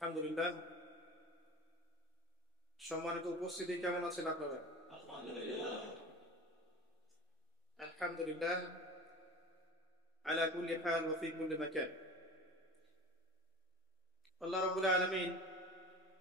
আলহামদুলিল্লাহ। সম্মানিত উপস্থিতি, কেমন আছেন আপনারা? আলহামদুলিল্লাহ আলা কুল্লি হাল ওয়া ফি কুল্লি মাকান। আল্লাহ রাব্বুল আলামিন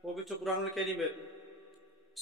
পবিত্র কুরআনুল কারীমের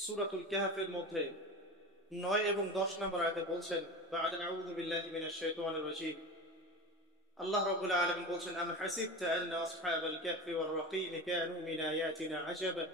সূরাতুল কাহফের মধ্যে 9 এবং 10 নম্বর আয়াতে বলছেন, বা'দা আউযু বিল্লাহি মিনাশ শাইতানির রাজীম। আল্লাহ রাব্বুল আলামিন বলছেন, আম হাসিবতা আন্না আসহাবাল কাহফি ওয়ার রাকিম কানু মিন আয়াতিনা আজাবা।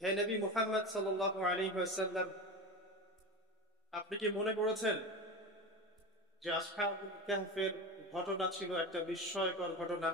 হে নবী মুহাম্মদ সাল্লাল্লাহু আলাইহি ওয়াসাল্লাম, আপনি কি মনে করেছেন যে আসহাবুল কাহফের ঘটনা ছিল একটা বিস্ময়কর ঘটনা?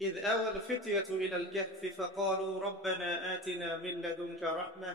إذ آوى الفتية إلى الكهف فقالوا ربنا آتنا من لدنك رحمة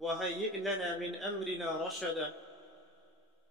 وهيئ لنا من أمرنا رشدا।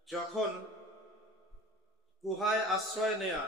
যখন গুহায় আশ্রয় নেয়া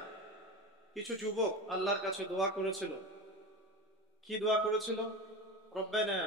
কিছু যুবক আল্লাহর কাছে দোয়া করেছিল, কি দোয়া করেছিল? রব্বানা,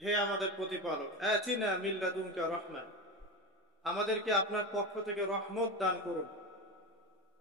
হে আমাদের প্রতিপালক, আতিনা মিন লাদুনকা রাহমা, আমাদেরকে আপনার পক্ষ থেকে রহমত দান করুন,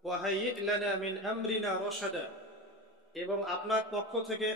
ওয়া হাইয়্যি লানা মিন আমরিনা রাশাদা, এবং আপনার পক্ষ থেকে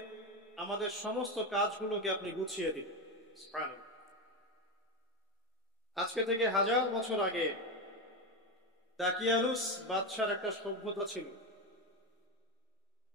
আমাদের সমস্ত কাজগুলোকে আপনি গুছিয়ে দিন। সুবহানাল্লাহ। আজকে থেকে 1000 বছর আগে দাকিয়ানুস বাদশার একটা সভ্যতা ছিল।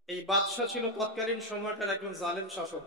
এই বাদশা ছিল তৎকালীন সময়কার একজন জালেম শাসক।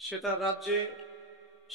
সে তার রাজ্যে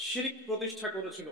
শিরক প্রতিষ্ঠা করেছিল,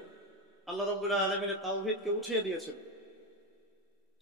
আল্লাহ রাব্বুল আলামিনের তাওহীদকে উঠিয়ে দিয়েছিল।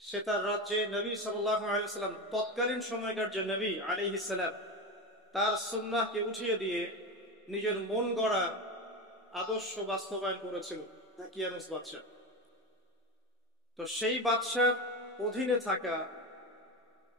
সে তার রাজ্যে নবী সাল্লাল্লাহু আলাইহি ওয়াসাল্লাম, তৎকালীন সময়কার যে নবী আলাইহিস সালাম, তার সুন্নাহকে উঠিয়ে দিয়ে নিজের মন গড়া আদর্শ বাস্তবায়ন করেছিল দাকিয়ানুস বাদশা। তো সেই বাদশার অধীনে থাকা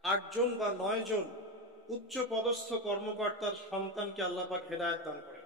8 জন বা 9 জন উচ্চ পদস্থ কর্মকর্তার সন্তানকে আল্লাহ পাক হেদায়েত দান করেন,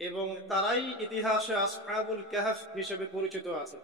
এবং তারাই ইতিহাসে আসহাবুল কাহফ হিসেবে পরিচিত আছে।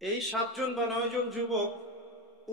এই 7 জন বা 9 জন যুবক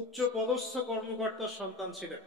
উচ্চ পদস্থ কর্মকর্তার সন্তান ছিলেন।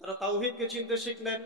তারা তাওহীদকে চিনতে শিখলেন,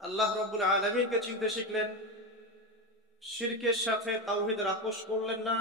আল্লাহ রাব্বুল আলামিনকে চিনতে শিখলেন, শিরকের সাথে তাওহীদের আপোষ করলেন না,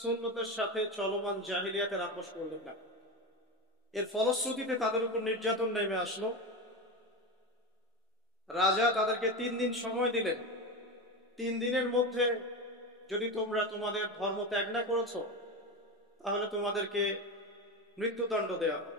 সুন্নতের সাথে চলমান জাহিলিয়াতের আপোষ করলেন না। এর ফলশ্রুতিতে তাদের উপর নির্যাতন নেমে আসলো। রাজা তাদেরকে 3 দিন সময় দিলেন। 3 দিনের মধ্যে যদি তোমরা তোমাদের ধর্ম ত্যাগ না করেছ, তাহলে তোমাদেরকে মৃত্যুদণ্ড দেওয়া হবে।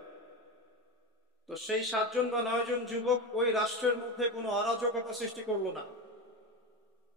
তো সেই 7 জন বা 9 জন যুবক ওই রাষ্ট্রের মধ্যে কোনো অরাজকতা সৃষ্টি করলো না,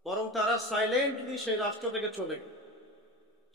বরং তারা সাইলেন্টলি সেই রাষ্ট্র থেকে চলে গেল।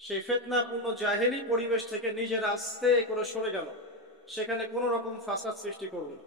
সেই ফিতনাপূর্ণ জাহেলি পরিবেশ থেকে নিজের আস্তে করে সরে গেল, সেখানে কোনো রকম ফাসাদ সৃষ্টি করল না।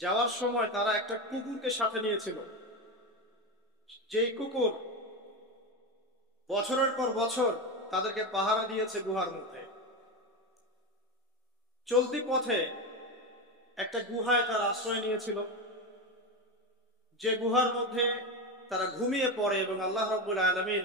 যাওয়ার সময় তারা একটা কুকুরকে সাথে নিয়েছিল, যেই কুকুর বছরের পর বছর তাদেরকে পাহারা দিয়েছে গুহার মধ্যে। চলতি পথে একটা গুহায় তারা আশ্রয় নিয়েছিল, যে গুহার মধ্যে তারা ঘুমিয়ে পড়ে, এবং আল্লাহ রাব্বুল আলামিন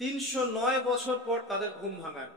309 বছর পর তাদের ঘুম ভাঙান।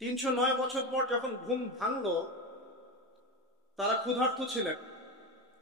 309 বছর পর যখন ঘুম ভাঙলো, তারা ক্ষুধার্ত ছিলেন,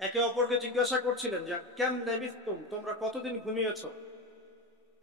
একে অপরকে জিজ্ঞাসা করছিলেন যে কেম লাবিথতুম, তোমরা কতদিন ঘুমিয়েছ?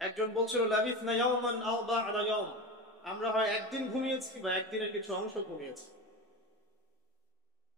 একজন বলছিল লাবিথনা ইয়াওমান আও বা'দা ইয়াওম, আমরা হয় একদিন ঘুমিয়েছি বা একদিনের কিছু অংশ ঘুমিয়েছি।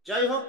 যাই হোক,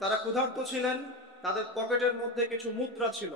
তারা ক্ষুধার্ত ছিলেন, তাদের পকেটের মধ্যে কিছু মুদ্রা ছিল,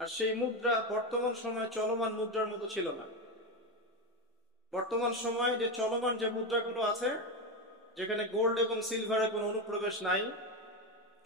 আর সেই মুদ্রা বর্তমান সময়ে চলমান মুদ্রার মতো ছিল না। বর্তমান সময়ে যে চলমান যে মুদ্রাগুলো আছে, যেখানে গোল্ড এবং সিলভারের কোনো অনুপ্রবেশ নাই,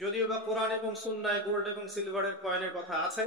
যদিও বা কোরআন এবং সুন্নায় গোল্ড এবং সিলভারের কয়েনের কথা আছে,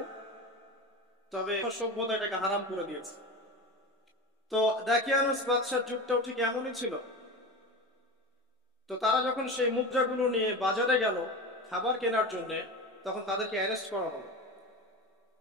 তবে সভ্যতা এটাকে হারাম করে দিয়েছে। তো দাকিয়ানুস বাদশার যুগটাও ঠিক এমনই ছিল। তো তারা যখন সেই মুদ্রাগুলো নিয়ে বাজারে গেল খাবার কেনার জন্য, তখন তাদেরকে অ্যারেস্ট করা হলো।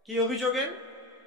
কি অভিযোগে?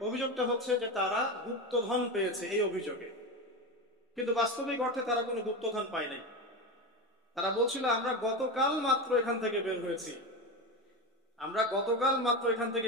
অভিযোগটা হচ্ছে যে তারা গুপ্তধন পেয়েছে, এই অভিযোগে। কিন্তু বাস্তবিক অর্থে তারা কোনো গুপ্তধন পায় নাই। তারা বলছিল, আমরা গতকাল মাত্র এখান থেকে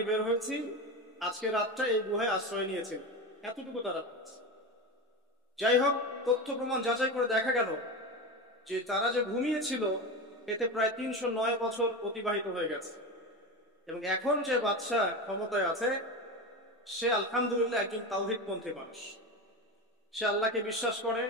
বের হয়েছি, আজকে রাতটা এই গুহায় আশ্রয় নিয়েছি, এতটুকু তারা বলছে। যাই হোক, তথ্য প্রমাণ যাচাই করে দেখা গেল যে তারা যে ঘুমিয়েছিল, এতে প্রায় 309 বছর অতিবাহিত হয়ে গেছে, এবং এখন যে বাদশা ক্ষমতায় আছে, সে আলহামদুলিল্লাহ একজন তাওহীদপন্থী মানুষ। সে আল্লাহকে বিশ্বাস করে,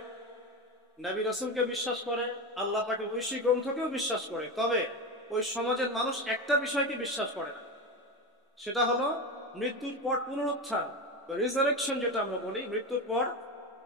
নবী রাসূলকে বিশ্বাস করে, আল্লাহ পাকের ঐশী গ্রন্থকেও বিশ্বাস করে, তবে ওই সমাজের মানুষ একটা বিষয়কে বিশ্বাস করে না, সেটা হলো মৃত্যুর পর পুনরুত্থান বা রিজারেকশন, যেটা আমরা বলি মৃত্যুর পর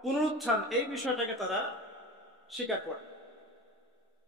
পুনরুত্থান, এই বিষয়টাকে তারা স্বীকার করে।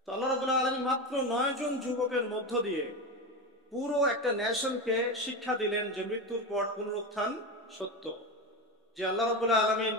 তো আল্লাহ রাব্বুল আলামিন মাত্র 9 জন যুবকের মধ্য দিয়ে পুরো একটা নেশনকে শিক্ষা দিলেন যে মৃত্যুর পর পুনরুত্থান সত্য। যে আল্লাহ রাব্বুল আলামিন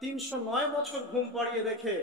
309 বছর ঘুম পাড়িয়ে রেখে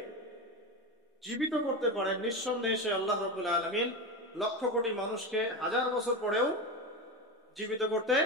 জীবিত করতে পারেন, নিঃসন্দেহে সে আল্লাহ রাব্বুল আলামিন লক্ষ কোটি মানুষকে 1000 বছর পরেও জীবিত করতে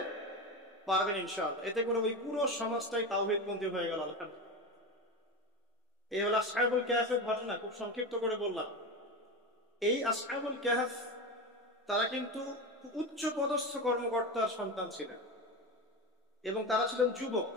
পারবেন ইনশাআল্লাহ। এতে করে ওই পুরো সমাজটাই তাওহীদপন্থী হয়ে গেল আলহামদুলিল্লাহ। এই হলো আসহাবুল কাহফের ঘটনা, খুব সংক্ষিপ্ত করে বললাম। এই আসহাবুল কাহফ তারা কিন্তু উচ্চ পদস্থ কর্মকর্তার সন্তান ছিলেন এবং তারা ছিলেন যুবক।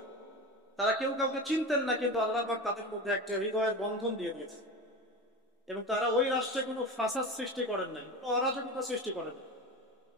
তারা কেউ কাউকে চিনতেন না, কিন্তু আল্লাহ পাক তাদের মধ্যে একটা হৃদয়ের বন্ধন দিয়ে দিয়েছে এবং তারা ওই রাষ্ট্রে কোনো ফাসাদ সৃষ্টি করেন নাই, কোনো অরাজকতা সৃষ্টি করেন নাই,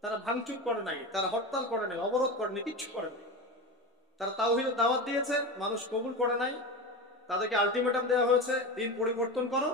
তারা ভাঙচুর করে নাই, তারা হরতাল করে নাই, অবরোধ করেনি, কিচ্ছু করেন নাই। তারা তাওহীদের দাওয়াত দিয়েছে, মানুষ কবুল করে নাই, তাদেরকে আলটিমেটাম দেওয়া হয়েছে, দিন পরিবর্তন করো,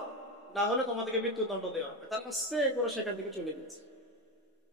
না হলে তোমাদেরকে মৃত্যুদণ্ড দেওয়া হবে। তারা আস্তে করে সেখান থেকে চলে গেছে,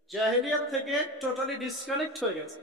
জাহেলিয়াত থেকে টোটালি ডিসকানেক্ট হয়ে গেছে।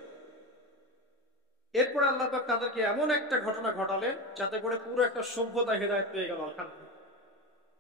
এরপর আল্লাহ পাক তাদেরকে এমন একটা ঘটনা ঘটালেন যাতে করে পুরো একটা সভ্যতা হেদায়েত পেয়ে গেল আলহামদুলিল্লাহ।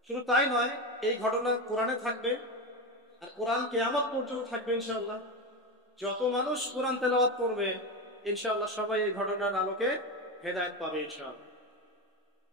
শুধু তাই নয়, এই ঘটনা কোরআনে থাকবে আর কোরআন কিয়ামত পর্যন্ত থাকবে ইনশাআল্লাহ। যত মানুষ কোরআন তেলাওয়াত করবে ইনশাআল্লাহ সবাই এই ঘটনার আলোকে হেদায়েত পাবে ইনশাআল্লাহ।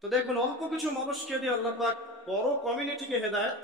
তো দেখুন, অল্প কিছু মানুষকে দিয়ে আল্লাহ পাক বড় কমিউনিটিকে হেদায়েত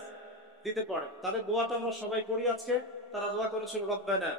দিতে পারে। তাদের দোয়াটা আমরা সবাই করি আজকে। তারা দোয়া করেছিল, রব্বানা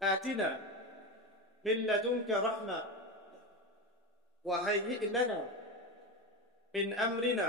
আতিনা মিন লাদুনকা রাহমা ওয়া হাইয়্যি লানা মিন আমরিনা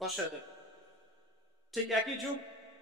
রাশাদা। ঠিক একই যুগ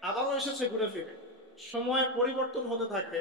আবারও এসেছে ঘুরে ফিরে, সময় পরিবর্তন হতে থাকে।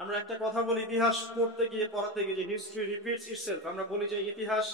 আমরা একটা কথা বলি, ইতিহাস পড়তে গিয়ে পড়াতে গিয়ে, যে হিস্ট্রি রিপিটস ইটসেলফ, আমরা বলি যে ইতিহাস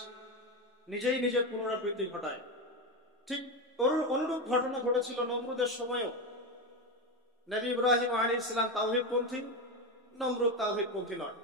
নিজেই নিজের পুনরাবৃত্তি ঘটায়। ঠিক অনুরূপ ঘটনা ঘটেছিল নমরুদের সময়ও। নবী ইব্রাহিম আলাইহিস সালাম তাওহীদপন্থী, নমরুদ তাওহীদপন্থী নয়।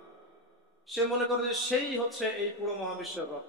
সে মনে করে যে সেই হচ্ছে এই পুরো মহাবিশ্বের রব।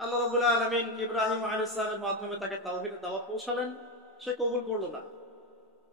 আল্লাহ রাব্বুল আলামিন ইব্রাহিম আলাইহিস সালামের মাধ্যমে তাকে তাওহীদের দাওয়াত পৌঁছালেন, সে কবুল করলো না।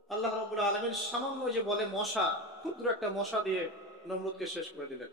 আল্লাহ রাব্বুল আলামিন সামান্য যে বলে মশা, ক্ষুদ্র একটা মশা দিয়ে নমরুদকে শেষ করে দিলেন।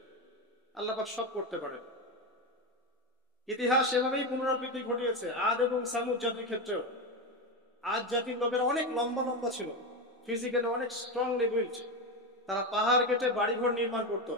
আল্লাহ পাক সব করতে পারেন। ইতিহাস এভাবেই পুনরাবৃত্তি ঘটিয়েছে আদ এবং সামুদ জাতির ক্ষেত্রেও। আদ জাতির লোকেরা অনেক লম্বা লম্বা ছিল, ফিজিক্যালি অনেক স্ট্রংলি বিল্ট, তারা পাহাড় কেটে বাড়িঘর নির্মাণ করত।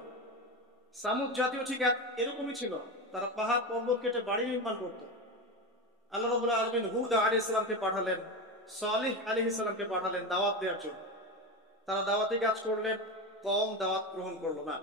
সামুদ জাতীয় ঠিক এরকমই ছিল, তারা পাহাড় পর্বত কেটে বাড়ি নির্মাণ করত। আল্লাহ রাব্বুল আলামিন হুদ আলাইহিস সালামকে পাঠালেন, সালিহ আলাইহিস সালামকে পাঠালেন দাওয়াত দেওয়ার জন্য। তারা দাওয়াতি কাজ করলেন, কম দাওয়াত গ্রহণ করলো না।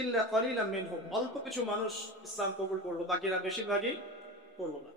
ইল্লা কলিলাম মিনহুম, অল্প কিছু মানুষ ইসলাম কবুল করলো, বাকিরা বেশিরভাগই করলো না।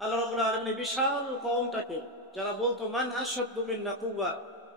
আল্লাহ রাব্বুল আলামিন বিশাল কওমটাকে, যারা বলতো মান আশাদ্দু মিন্না কুওয়া,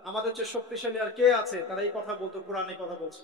আমাদের চেয়ে শক্তিশালী আর কে আছে, তারা এই কথা বলতো। কোরআন এই কথা বলছে,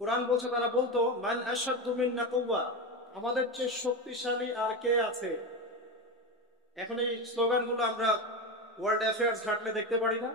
কোরআন বলছে তারা বলতো মান আশাদ্দু মিন্না কুওয়া, আমাদের চেয়ে শক্তিশালী আর কে আছে। এখন এই স্লোগানগুলো আমরা ওয়ার্ল্ড অ্যাফেয়ার্স ঘাটলে দেখতে পারি না?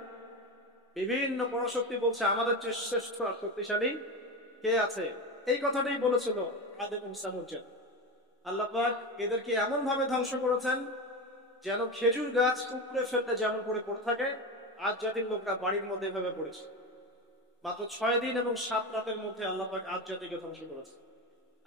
বিভিন্ন পরাশক্তি বলছে আমাদের চেয়ে শ্রেষ্ঠ আর শক্তিশালী কে আছে। এই কথাটাই বলেছিল আদ এবং সামুদ জাতি। আল্লাহ পাক এদেরকে এমন ভাবে ধ্বংস করেছেন যেন খেজুর গাছ উপড়ে ফেলতে যেমন করে পড়ে থাকে, আদ জাতির লোকরা বাড়ির মধ্যে এভাবে পড়েছে। মাত্র 6 দিন এবং 7 রাতের মধ্যে আল্লাহ পাক আদ জাতিকে ধ্বংস করেছেন।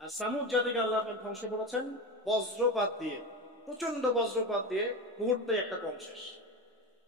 আর সামুদ জাতিকে আল্লাহ পাক ধ্বংস করেছেন বজ্রপাত দিয়ে, প্রচন্ড বজ্রপাত দিয়ে, মুহূর্তে একটা কম শেষ।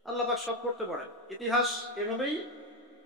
আল্লাহ পাক সব করতে পারেন। ইতিহাস এভাবেই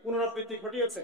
পুনরাবৃত্তি ঘটিয়েছে।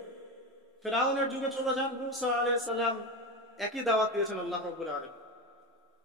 ফেরাউনের যুগে চলে যান, মূসা আলাইহিস সালাম একই দাওয়াত দিয়েছেন আল্লাহ রাব্বুল আলামিন।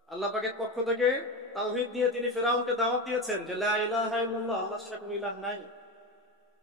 আল্লাহ পাকের পক্ষ থেকে তাওহীদ দিয়ে তিনি ফেরাউনকে দাওয়াত দিয়েছেন যে লা ইলাহা ইল্লাল্লাহ, আল্লাহ ছাড়া কোনো ইলাহ নাই।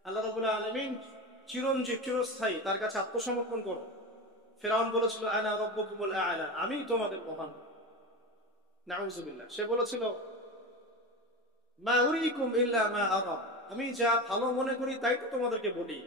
আল্লাহ রাব্বুল আলামিন চিরঞ্জীব, চিরস্থায়ী, তার কাছে আত্মসমর্পণ করো। ফেরাউন বলেছিল আনা রাব্বুকুমুল আ'লা, আমি তোমাদের মহান। নাউযুবিল্লাহ। সে বলেছিল মা উরিকুম ইল্লা মা আরা, আমি যা ভালো মনে করি তাই তো তোমাদেরকে বলি।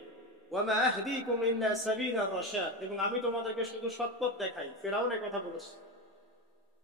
ওয়া মা আহদিকুম ইল্লা সাবিলার রাশাদ, এবং আমি তোমাদেরকে শুধু সৎপথ দেখাই। ফেরাউন এই কথা বলেছে।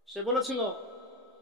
সে বলেছিল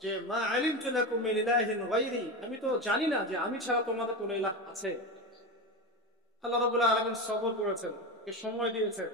যে মা আলিমতু লাকুম মিন ইলাহিন গায়রি, আমি তো জানি না যে আমি ছাড়া তোমাদের কোনো ইলাহ আছে। আল্লাহ রাব্বুল আলামিন সবর করেছেন, একে সময় দিয়েছেন।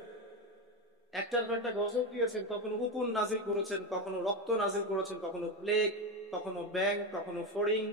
একটার পর একটা গজব দিয়েছেন, কখনো উকুন নাজিল করেছেন, কখনো রক্ত নাজিল করেছেন, কখনো প্লেগ, কখনো ব্যাং, কখনো ফড়িং,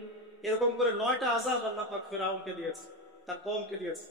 এরকম করে 9টা আযাব আল্লাহ পাক ফেরাউনকে দিয়েছে, তার কওমকে দিয়েছে।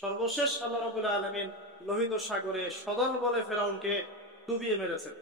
সর্বশেষ আল্লাহ রাব্বুল আলামিন লোহিত সাগরে সদল বলে ফেরাউনকে ডুবিয়ে মেরেছেন।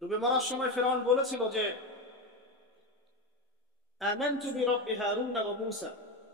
ডুবে মারার সময় ফেরাউন বলেছিল যে আমানতু বিরব্বি হারুন ওয়া মূসা,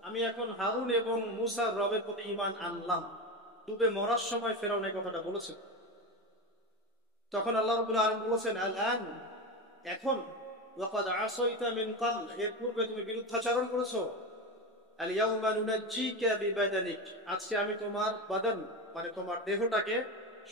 আমি এখন হারুন এবং মূসার রবের প্রতি ঈমান আনলাম। ডুবে মরার সময় ফেরাউন এই কথাটা বলেছিল। তখন আল্লাহ রাব্বুল আলামিন বলেছেন আল-আন, এখন, ওয়াকাদ আসাইতা মিন ক্বাবল, এর পূর্বে তুমি বিরুদ্ধাচরণ করেছো। আল-ইয়াউমা নুনাজ্জিকা বিবাদানিক, আজকে আমি তোমার বাদান মানে তোমার দেহটাকে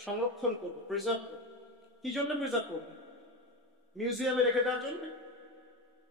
সংরক্ষণ করব, প্রিজার্ভ করব। কি জন্য প্রিজার্ভ করব? মিউজিয়ামে রেখে দেওয়ার জন্য?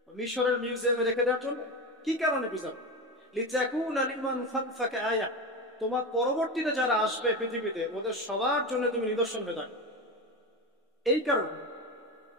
মিশরের মিউজিয়ামে রেখে দেওয়ার জন্য? কি কারণে প্রিজার্ভ? লিতাকুনা লিমান খালফাকা আয়া, তোমার পরবর্তীতে যারা আসবে পৃথিবীতে ওদের সবার জন্য তুমি নিদর্শন হয়ে থাকবে, এই কারণে।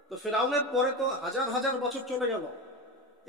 তো ফেরাউনের পরে তো হাজার হাজার বছর চলে গেল,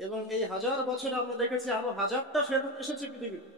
এবং এই হাজার বছরে আমরা দেখেছি আরো হাজারটা ফেরাউন এসেছে পৃথিবীতে।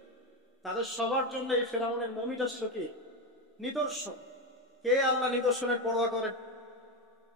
তাদের সবার জন্য এই ফেরাউনের মমিটা ছিল কি? নিদর্শন। কে আল্লাহ নিদর্শনের পরোয়া করে?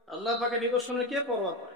আল্লাহ পাকে নিদর্শনের কে পরোয়া করে?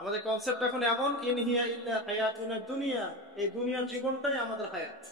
আমাদের কনসেপ্ট এখন এমন, ইন হিয়া ইল্লা হায়াতুনা দুনিয়া, এই দুনিয়ার জীবনটাই আমাদের হায়াত।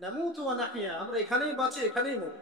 নামুতু ওয়া নাহইয়া, আমরা এখানেই বাঁচি, এখানেই মরি।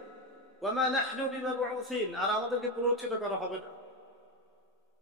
ওয়া মা নাহনু বিমাবউসিন, আর আমাদেরকে পুনরুত্থিত করা হবে না।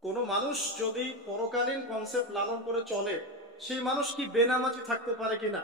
কোন মানুষ যদি পরকালীন কনসেপ্ট লালন করে চলে, সেই মানুষ কি বেনামাজি থাকতে পারে কিনা?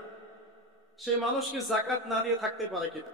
সেই মানুষ কি যাকাত না দিয়ে থাকতে পারে কিনা?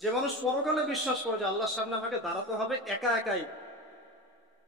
যে মানুষ পরকালে বিশ্বাস করে যে আল্লাহর সামনে আমাকে দাঁড়াতে হবে একা একাই,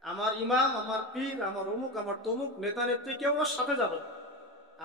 আমার ইমাম, আমার পীর, আমার অমুক, আমার তমুক নেতা নেত্রী কেউ আমার সাথে যাবে না,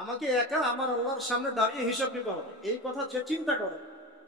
আমাকে একা আমার আল্লাহর সামনে দাঁড়িয়ে হিসাব দিতে হবে, এই কথা যে চিন্তা করে,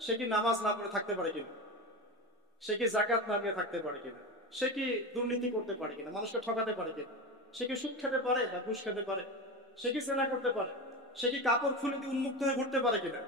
সে কি নামাজ না পড়ে থাকতে পারে কিনা? সে কি যাকাত না দিয়ে থাকতে পারে কিনা? সে কি দুর্নীতি করতে পারে কিনা? মানুষকে ঠকাতে পারে কিনা? সে কি সুদ খেতে পারে বা ঘুষ খেতে পারে? সে কি সেনা করতে পারে? সে কি কাপড় খুলে দিয়ে উন্মুক্ত হয়ে ঘুরতে পারে কিনা?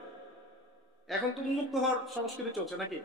এখন তো উন্মুক্ত হওয়ার সংস্কৃতি চলছে নাকি?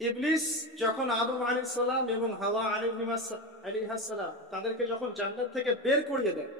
ইবলিস যখন আদম আলাইহিস সালাম এবং হাওয়া আলাইহিস সালাম তাদেরকে যখন জান্নাত থেকে বের করিয়ে দেয়,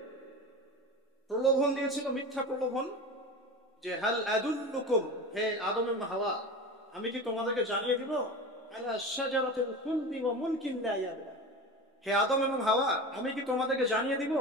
প্রলোভন দিয়েছিল, মিথ্যা প্রলোভন, যে হাল আদুল্লুকুম, হে আদম এবং হাওয়া, আমি কি তোমাদেরকে জানিয়ে দিব, আলা শাজারাতিল খুলদি ওয়া মুলকিন লা ইয়াবলা, হে আদম এবং হাওয়া, আমি কি তোমাদেরকে জানিয়ে দিব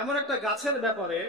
এমন একটা গাছের ব্যাপারে,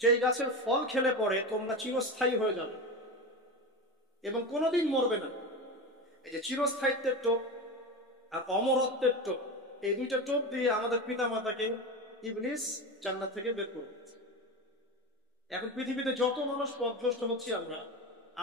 যেই গাছের ফল খেলে পরে তোমরা চিরস্থায়ী হয়ে যাবে এবং কোনোদিন মরবে না। এই যে চিরস্থায়িত্বের টোপ আর অমরত্বের টোপ, এই দুইটা টোপ দিয়ে আমাদের পিতা মাতাকে ইবলিস জান্নাত থেকে বের করে দিয়েছে। এখন পৃথিবীতে যত মানুষ পথভ্রষ্ট হচ্ছি আমরা,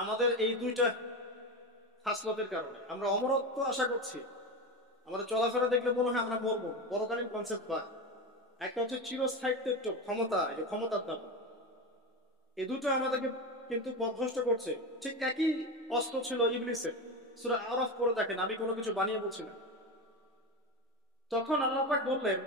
আমাদের এই দুইটা খাসলতের কারণে। আমরা অমরত্ব আশা করছি, আমাদের চলাফেরা দেখলে মনে হয় আমরা মরবো, পরকালীন কনসেপ্ট পাই। একটা হচ্ছে চিরস্থায়িত্বের টোপ, ক্ষমতা, এই যে ক্ষমতার দাম, এই দুটো আমাদেরকে কিন্তু পথভ্রষ্ট করছে। ঠিক একই অস্ত্র ছিল ইবলিসের। সূরা আরাফ পড়ে দেখেন, আমি কোনো কিছু বানিয়ে বলছি না। তখন আল্লাহ পাক বললেন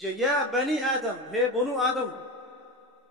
যে ইয়া বানি আদম, হে বনু আদম,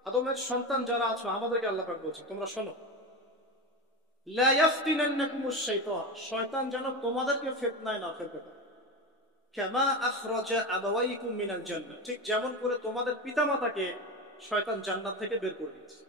আদমের সন্তান যারা আছো, আমাদেরকে আল্লাহ পাক বলছে তোমরা শোনো, লা ইয়াফতিনান্নাকুমুশ শাইতান, শয়তান যেন তোমাদেরকে ফিতনায় না ফেলতে পারে। কামা আখরাজা আবাওয়াইকুম মিনাল জান্নাহ, ঠিক যেমন করে তোমাদের পিতামাতাকে শয়তান জান্নাত থেকে বের করে দিয়েছে।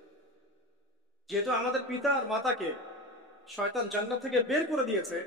যেহেতু আমাদের পিতা আর মাতাকে শয়তান জান্নাত থেকে বের করে দিয়েছে,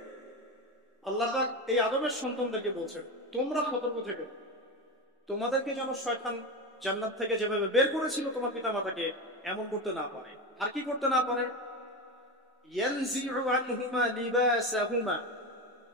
আল্লাহ পাক এই আদমের সন্তানদেরকে বলছেন তোমরা সতর্ক থেকো, তোমাদেরকে যেন শয়তান জান্নাত থেকে যেভাবে বের করেছিল তোমার পিতা মাতাকে, এমন করতে না পারে। আর কি করতে না পারে? ইয়ানজিউ আনহুমা লিবাসাহুমা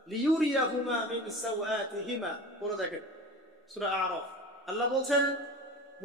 লিয়ুরিয়াহুমা মিন সাওআতিহিমা, পড়ে দেখেন সূরা আরাফ। আল্লাহ বলছেন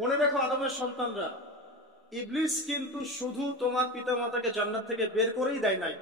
মনে রেখো আদমের সন্তানরা, ইবলিস কিন্তু শুধু তোমার পিতা মাতাকে জান্নাত থেকে বের করেই দেয় নাই,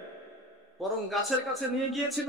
বরং গাছের কাছে নিয়ে গিয়েছিল,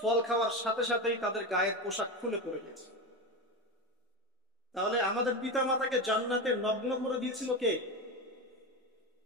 ফল খাওয়ার সাথে সাথেই তাদের গায়ের পোশাক খুলে পড়ে গেছে। তাহলে আমাদের পিতা মাতাকে জান্নাতে নগ্ন করে দিয়েছিল কে?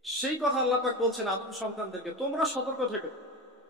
সেই কথা আল্লাহ পাক বলছেন আদম সন্তানদেরকে তোমরা সতর্ক থেকো,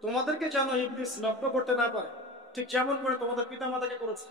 তোমাদেরকে যেন ইবলিস নগ্ন করতে না পারে, ঠিক যেমন করে তোমাদের পিতা মাতাকে করেছে।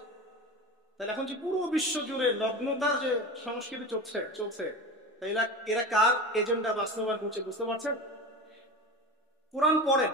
তাহলে এখন যে পুরো বিশ্ব জুড়ে নগ্নতার যে সংস্কৃতি চলছে, এরা কার এজেন্ডা বাস্তবায়ন করছে বুঝতে পারছেন? কোরআন পড়েন,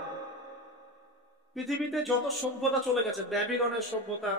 পৃথিবীতে যত সভ্যতা চলে গেছে, ব্যাবিলনের সভ্যতা,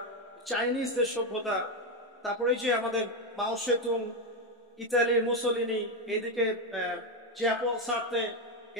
চাইনিজদের সভ্যতা, তারপরে যে আমাদের মাও সেতুং, ইতালির মুসোলিনি, এইদিকে জ্যাপল সার্তে,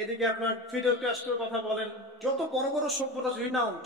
এদিকে আপনার ফিডেল ক্যাস্ট্রোর কথা বলেন, যত বড় বড় সভ্যতা রিনাউন্ড,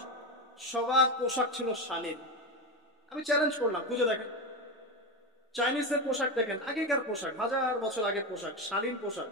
সবার পোশাক ছিল শালীন। আমি চ্যালেঞ্জ করলাম, খুঁজে দেখেন, চাইনিজদের পোশাক দেখেন, আগেকার পোশাক, 1000 বছর আগের পোশাক, শালীন পোশাক।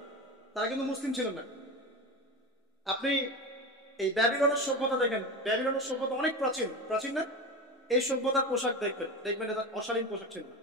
তারা কিন্তু মুসলিম ছিলেন না। আপনি এই ব্যাবিলনের সভ্যতা দেখেন, ব্যাবিলনের সভ্যতা অনেক প্রাচীন, প্রাচীন না? এই সভ্যতার পোশাক দেখবেন, দেখবেন এটা অশালীন পোশাক ছিল না।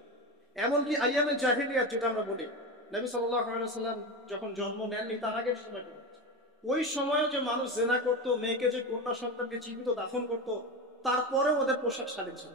এমনকি আইয়ামে জাহিলিয়াত যেটা আমরা বলি, নবী সাল্লাল্লাহু আলাইহি ওয়াসাল্লাম যখন জন্ম নেননি তার আগের সময়, ওই সময়ও যে মানুষ জেনা করতো, মেয়েকে যে কন্যা সন্তানকে জীবিত দাফন করতো, তারপরেও ওদের পোশাক শালীন ছিল।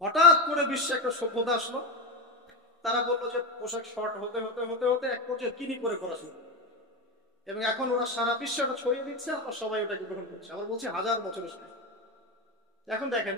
হঠাৎ করে বিশ্বে একটা সভ্যতা আসলো, তারা বললো যে পোশাক শর্ট হতে হতে হতে হতে এক পর্যায়ে কিনি করে করা শুরু, এবং এখন ওরা সারা বিশ্বে ওটা ছড়িয়ে দিচ্ছে, আমরা সবাই ওটাকে গ্রহণ করছি। আবার বলছি 1000 বছরের সাথে। এখন দেখেন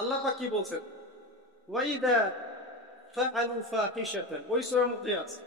আল্লাহ পাক কি বলছেন, ওয়াইদা ফাআলু ফাহিশাতান, ওই সূরার মধ্যে আছে,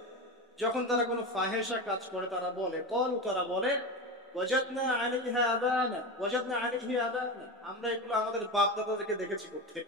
যখন তারা কোনো ফাহেসা কাজ করে তারা বলে, ক্বালু, তারা বলে, ওয়াজাদনা আলাইহা আবানা, ওয়াজাদনা আলাইহি আবানা, আমরা এগুলো আমাদের বাপ দাদাদেরকে দেখেছি করতে।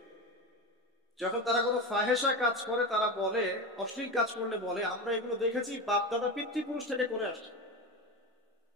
যখন তারা কোনো ফাহেসা কাজ করে তারা বলে, অশ্লীল কাজ করলে বলে, আমরা এগুলো দেখেছি বাপ দাদা পিতৃপুরুষ থেকে করে আসছে।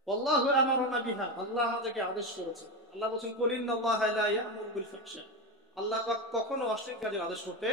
আল্লাহু আমারনা বিহা, আল্লাহ আমাদেরকে আদেশ করেছে। আল্লাহ বলেন, কুল ইন্নাল্লাহা লা ইয়া'মুরু বিল ফাহশা, আল্লাহ পাক কখনো অশ্লীল কাজের আদেশ করতে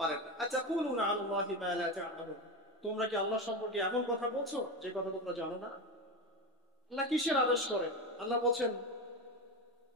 পারেন না। আচ্ছা, কুলুনা আলাল্লাহি মা লা তা'লামুন, তোমরা কি আল্লাহ সম্পর্কে এমন কথা বলছো যে কথা তোমরা জানো না? আল্লাহ কিসের আদেশ করেন? আল্লাহ বলেন,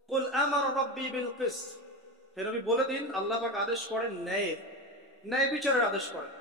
কুল আমারা রাব্বি বিল কিসত, হে নবী বলে দিন, আল্লাহ পাক আদেশ করেন ন্যায়ের, ন্যায় বিচারের আদেশ করেন।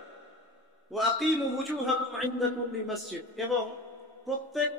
ওয়া আকিমু ওয়ুজুহাকুম ইনদা কুল্লি মসজিদ, এবং প্রত্যেক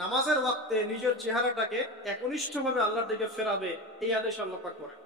নামাজের ওয়াক্তে নিজের চেহারাটাকে একনিষ্ঠভাবে আল্লাহর দিকে ফেরাবে, এই আদেশ আল্লাহ পাক করেন।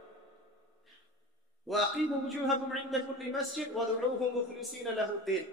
ওয়া আকিমু ওয়ুজুহাকুম ইনদা কুল্লি মসজিদ ওয়াদউহু মুখলিসিনা লাহুদ্দিন,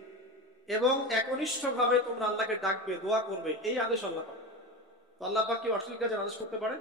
এবং একনিষ্ঠভাবে তোমরা আল্লাহকে ডাকবে, দোয়া করবে, এই আদেশ আল্লাহ পাক। তো আল্লাহ পাক কি অশ্লীল কাজের আদেশ করতে পারেন?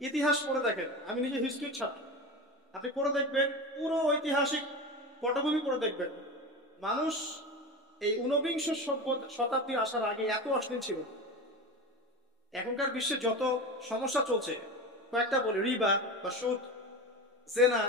ইতিহাস পড়ে দেখেন, আমি নিজে হিস্ট্রির ছাত্র, আপনি পড়ে দেখবেন, পুরো ঐতিহাসিক পটভূমি পড়ে দেখবেন, মানুষ এই ঊনবিংশ শতাব্দী আসার আগে এত অশ্লীল ছিল। এখনকার বিশ্বে যত সমস্যা চলছে, কয়েকটা বলি, রিবা বা সুদ, জেনা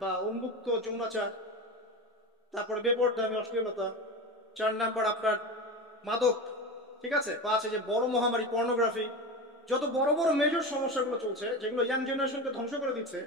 বা উন্মুক্ত যৌনাচার, তারপরে বেপরদামি অশ্লীলতা, 4 নাম্বার আপনার মাদক, ঠিক আছে, 5 যে বড় মহামারী পর্নোগ্রাফি, যত বড় বড় মেজর সমস্যাগুলো চলছে যেগুলো ইয়াং জেনারেশনকে ধ্বংস করে দিচ্ছে,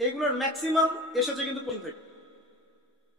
এগুলোর ম্যাক্সিমাম এসেছে কিন্তু কোন থেকে?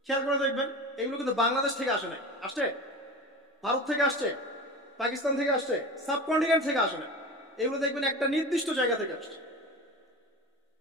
খেয়াল করে দেখবেন, এগুলো কিন্তু বাংলাদেশ থেকে আসে নাই, আসছে ভারত থেকে আসছে, পাকিস্তান থেকে আসছে, সাবকন্টিনেন্ট থেকে আসে না, এগুলো দেখবেন একটা নির্দিষ্ট জায়গা থেকে আসছে।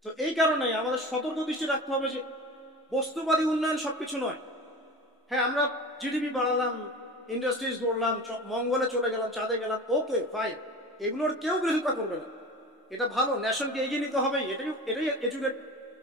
তো এই কারণে আমাদের সতর্ক দৃষ্টি রাখতে হবে যে বস্তুবাদী উন্নয়ন সবকিছু নয়। হ্যাঁ, আমরা জিডিপি বাড়ালাম, ইন্ডাস্ট্রিজ গড়লাম, মঙ্গলে চলে গেলাম, চাঁদে গেলাম, ওকে ফাইন, এগুলোর কেউ বিরোধিতা করবে না, এটা ভালো, ন্যাশনকে এগিয়ে নিতে হবে, এটাই এডুকেট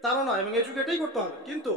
তারা এবং এডুকেটেই করতে হবে, কিন্তু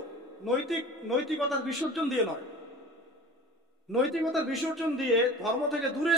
নৈতিকতার বিসর্জন দিয়ে নয়। নৈতিকতার বিসর্জন দিয়ে ধর্ম থেকে দূরে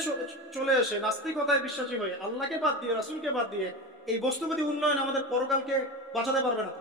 চলে এসে নাস্তিকতায় বিশ্বাসী হয়ে আল্লাহকে বাদ দিয়ে, রাসূলকে বাদ দিয়ে এই বস্তুবাদী উন্নয়ন আমাদের পরকালকে বাঁচাতে পারবে না।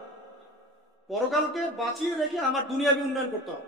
পরকালকে বাঁচিয়ে রেখে আমার দুনিয়াবী উন্নয়ন করতে হবে,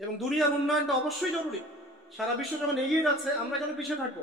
এবং দুনিয়ার উন্নয়নটা অবশ্যই জরুরি। সারা বিশ্ব যখন এগিয়ে যাচ্ছে, আমরা কেন পিছিয়ে থাকবো?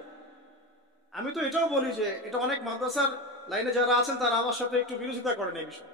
আমি তো এটাও বলি যে এটা অনেক মাদ্রাসার লাইনে যারা আছেন তারা আমার সাথে একটু বিরোধিতা করেন এই বিষয়ে,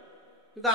কিন্তু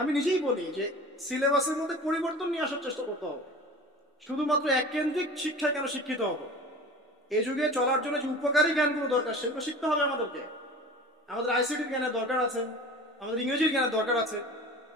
আমি নিজেই বলি যে সিলেবাসের মধ্যে পরিবর্তন নিয়ে আসার চেষ্টা করতে হবে। শুধুমাত্র এককেন্দ্রিক শিক্ষায় কেন শিক্ষিত হব? এই যুগে চলার জন্য যে উপকারী জ্ঞানগুলো দরকার সেগুলো শিখতে হবে আমাদেরকে। আমাদের আইসিটির জ্ঞানের দরকার আছে, আমাদের ইংরেজির জ্ঞানের দরকার আছে,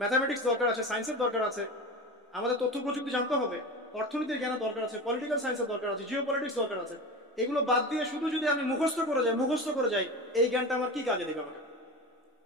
ম্যাথামেটিক্স দরকার আছে, সায়েন্সের দরকার আছে, আমাদের তথ্য প্রযুক্তি জানতে হবে, অর্থনীতির জ্ঞানের দরকার আছে, পলিটিক্যাল সায়েন্সের দরকার আছে, জিও পলিটিক্স দরকার আছে। এগুলো বাদ দিয়ে শুধু যদি আমি মুখস্থ করে যাই, এই জ্ঞানটা আমার কি কাজে দেবে আমাকে?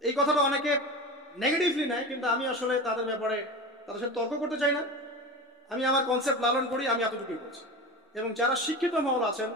এই কথাটা অনেকে নেগেটিভলি নেয়, কিন্তু আমি আসলে তাদের ব্যাপারে তাদের সাথে তর্ক করতে চাই না। আমি আমার কনসেপ্ট লালন করি, আমি এতটুকুই বলছি। এবং যারা শিক্ষিত মহল আছেন,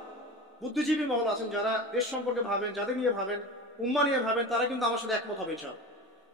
বুদ্ধিজীবী মহল আছেন, যারা দেশ সম্পর্কে ভাবেন, যাদের নিয়ে ভাবেন, উম্মা নিয়ে ভাবেন, তারা কিন্তু আমার সাথে একমত হবে ইনশাআল্লাহ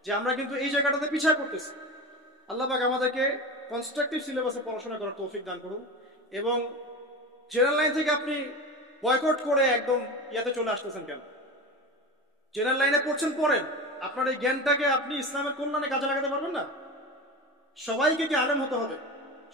যে আমরা কিন্তু এই জায়গাটাতে পিছিয়ে পড়তেছি। আল্লাহ পাক আমাদেরকে কনস্ট্রাকটিভ সিলেবাসে পড়াশোনা করার তৌফিক দান করুন, এবং জেনারেল লাইন থেকে আপনি বয়কট করে একদম ইয়াতে চলে আসতেছেন কেন? জেনারেল লাইনে পড়ছেন, পড়েন, আপনার এই জ্ঞানটাকে আপনি ইসলামের কল্যাণে কাজে লাগাতে পারবেন না? সবাইকে কি আলেম হতে হবে?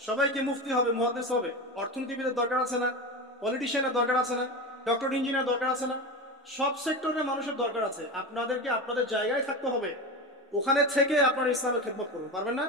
সবাইকে মুফতি হবে, মুহাদ্দিস হবে? অর্থনীতিবিদের দরকার আছে না? পলিটিশিয়ানের দরকার আছে না? ডক্টর ইঞ্জিনিয়ার দরকার আছে না? সব সেক্টরে মানুষের দরকার আছে। আপনাদেরকে আপনাদের জায়গায় থাকতে হবে, ওখানে থেকে আপনারা ইসলামের খেদমত করবেন, পারবেন না?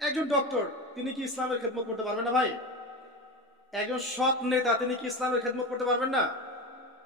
একজন ডক্টর তিনি কি ইসলামের খেদমত করতে পারবেন না ভাই? একজন সৎ নেতা তিনি কি ইসলামের খেদমত করতে পারবেন না?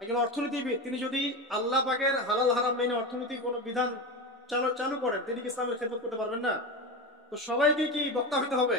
একজন অর্থনীতিবিদ তিনি যদি আল্লাহ পাকের হালাল হারাম মেনে অর্থনৈতিক কোনো বিধান চালু করেন, তিনি কি ইসলামের খেদমত করতে পারবেন না? তো সবাইকে কি বক্তা হতে হবে?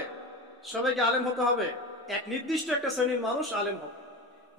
সবাইকে আলেম হতে হবে? এক নির্দিষ্ট একটা শ্রেণীর মানুষ আলেম হবে,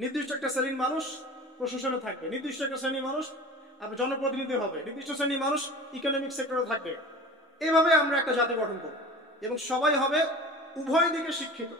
নির্দিষ্ট একটা শ্রেণীর মানুষ প্রশাসনে থাকবে, নির্দিষ্ট একটা শ্রেণীর মানুষ জনপ্রতিনিধি হবে, নির্দিষ্ট শ্রেণীর মানুষ ইকোনমিক সেক্টরে থাকবে। এভাবে আমরা একটা জাতি গঠন করব এবং সবাই হবে উভয় দিকে শিক্ষিত।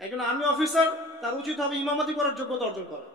একজন আর্মি অফিসার তার উচিত হবে ইমামতি করার যোগ্যতা অর্জন করা,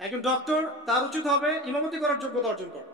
একজন ডক্টর তার উচিত হবে ইমামতি করার যোগ্যতা অর্জন করা।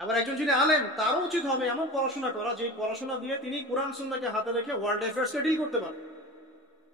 আবার একজন যিনি আলেম তারও উচিত হবে এমন পড়াশোনা করা যে পড়াশোনা দিয়ে তিনি কোরআন সুন্নাহকে হাতে রেখে ওয়ার্ল্ড অ্যাফেয়ার্সকে ডিল করতে পারেন।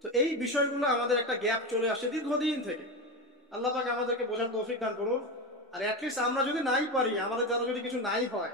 তো এই বিষয়গুলো আমাদের একটা গ্যাপ চলে আসছে দীর্ঘদিন থেকে। আল্লাহ পাক আমাদেরকে বোঝার তৌফিক দান করুন। আর অ্যাটলিস্ট আমরা যদি নাই পারি, আমাদের দ্বারা যদি কিছু নাই হয়,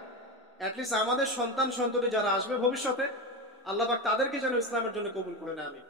অ্যাটলিস্ট আমাদের সন্তান সন্ততি যারা আসবে ভবিষ্যতে, আল্লাহ পাক তাদেরকে যেন ইসলামের জন্য কবুল করে নেয়। আমি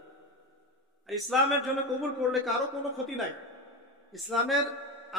আর ইসলামের জন্য কবুল করলে কারো কোনো ক্ষতি নাই। ইসলামের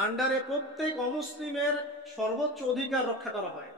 আন্ডারে প্রত্যেক অমুসলিমের সর্বোচ্চ অধিকার রক্ষা করা হয়,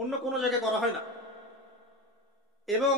অন্য কোনো জায়গায় করা হয় না। এবং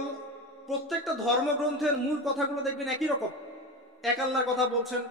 প্রত্যেকটা ধর্মগ্রন্থের মূল কথাগুলো দেখবেন একই রকম। এক আল্লাহর কথা বলছেন,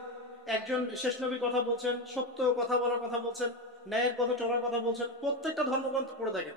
একজন শেষ নবীর কথা বলছেন, সত্য কথা বলার কথা বলছেন, ন্যায়ের কথা চলার কথা বলছেন। প্রত্যেকটা ধর্মগ্রন্থ পড়ে দেখেন,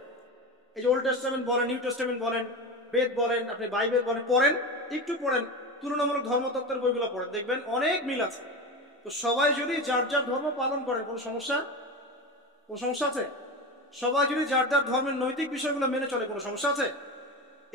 এই যে ওল্ড টেস্টামেন্ট বলেন, নিউ টেস্টামেন্ট বলেন, বেদ বলেন, আপনি বাইবেল বলেন, পড়েন, একটু পড়েন, তুলনামূলক ধর্মতত্ত্বের বইগুলো পড়েন, দেখবেন অনেক মিল আছে। তো সবাই যদি যার যার ধর্ম পালন করেন, কোনো সমস্যা আছে? সবাই যদি যার যার ধর্মের নৈতিক বিষয়গুলো মেনে চলে, কোনো সমস্যা আছে?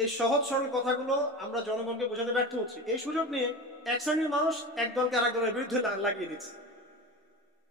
এই সহজ সরল কথাগুলো আমরা জনগণকে বোঝাতে ব্যর্থ হচ্ছি। এই সুযোগ নিয়ে এক শ্রেণীর মানুষ এক দলকে আরেক দলের বিরুদ্ধে লাগিয়ে দিচ্ছে,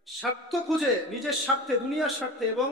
স্বার্থ খুঁজে, নিজের স্বার্থে, দুনিয়ার স্বার্থে। এবং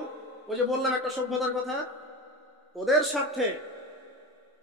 ওই যে বললাম একটা সভ্যতার কথা, ওদের স্বার্থে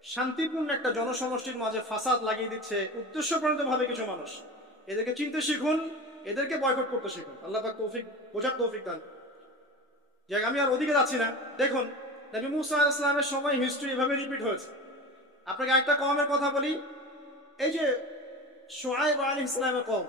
শান্তিপূর্ণ একটা জনসমষ্টির মাঝে ফাসাদ লাগিয়ে দিচ্ছে উদ্দেশ্যপ্রণীত ভাবে কিছু মানুষ। এদেরকে চিনতে শিখুন, এদেরকে বয়কট করতে শিখুন। আল্লাহ পাক তৌফিক, বোঝার তৌফিক দান। যাক, আমি আর ওদিকে যাচ্ছি না। দেখুন, নবী মুসা আলাইহিস সালামের সময় হিস্ট্রি এভাবে রিপিট হয়েছে। আপনাকে একটা কওমের কথা বলি, এই যে শুআয়ব আলাইহিস সালামের কওম,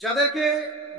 যাদেরকে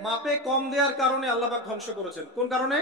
মাপে কম দেওয়ার কারণে আল্লাহ পাক ধ্বংস করেছেন। কোন কারণে?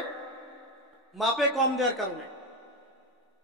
মাপে কম দেওয়ার কারণে।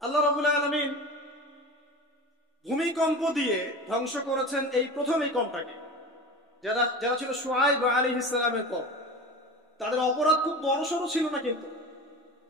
আল্লাহ রাব্বুল আলামিন ভূমিকম্প দিয়ে ধ্বংস করেছেন এই প্রথম এই কওমটাকে, যারা ছিল শুআয়ব আলাইহিস সালামের কওম। তাদের অপরাধ খুব বড়সড় ছিল না, কিন্তু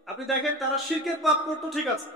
আপনি দেখেন তারা শিরকের পাপ করতো, ঠিক আছে,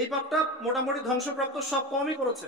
এই পাপটা মোটামুটি ধ্বংসপ্রাপ্ত সব কমই করেছে।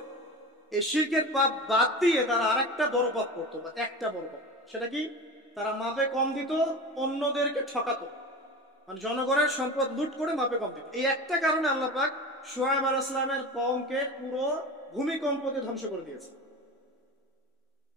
এই শিরকের পাপ বাদ দিয়ে তারা আরেকটা বড় পাপ করতো, বা একটা বড় পাপ। সেটা কি? তারা মাপে কম দিত, অন্যদেরকে ঠকাতো, মানে জনগণের সম্পদ লুট করে মাপে কম দিত। এই একটা কারণে আল্লাহ পাক শুআয়ব আলাইহিস সালামের কওমকে পুরো ভূমিকম্পতে ধ্বংস করে দিয়েছে।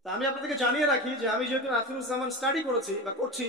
তা আমি আপনাদেরকে জানিয়ে রাখি যে আমি যেহেতু আখিরুজ্জামান স্টাডি করেছি বা করছি,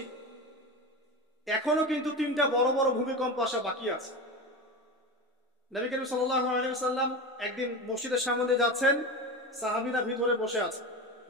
এখনো কিন্তু 3টা বড় বড় ভূমিকম্প আসা বাকি আছে। নবী করিম সাল্লাল্লাহু আলাইহি ওয়াসাল্লাম একদিন মসজিদের সামনে যাচ্ছেন, সাহাবীরা ভিতরে বসে আছে।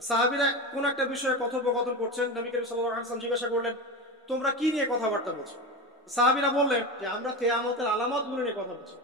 সাহাবীরা কোন একটা বিষয়ে কথোপকথন করছেন। নবী করিম সাল্লাল্লাহু আলাইহি ওয়াসাল্লাম জিজ্ঞাসা করলেন, তোমরা কি নিয়ে কথাবার্তা বলছো? সাহাবীরা বললেন যে আমরা কিয়ামতের আলামতগুলো নিয়ে কথা বলছি।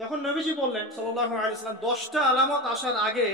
তখন নবীজি বললেন সাল্লাল্লাহু আলাইহি ওয়াসাল্লাম, 10টা আলামত আসার আগে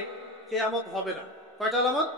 কিয়ামত হবে না। কয়টা আলামত?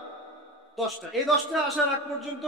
10টা। এই 10টা আসার আগ পর্যন্ত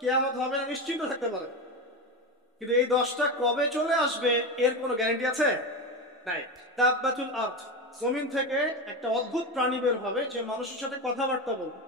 কিয়ামত হবে না, নিশ্চিন্ত থাকতে পারেন। কিন্তু এই 10টা কবে চলে আসবে এর কোনো গ্যারান্টি আছে? নাই। দাব্বাতুল আরদ, জমিন থেকে একটা অদ্ভুত প্রাণী বের হবে যে মানুষের সাথে কথাবার্তা বলবে।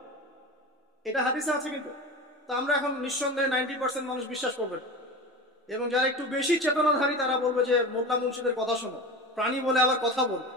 এটা হাদিসে আছে, কিন্তু তা আমরা এখন নিঃসন্দেহে 90% মানুষ বিশ্বাস করবেন। এবং যারা একটু বেশি চেতনাধারী তারা বলবে যে মোল্লা মুন্সিদের কথা শোনো, প্রাণী বলে আবার কথা বলবে।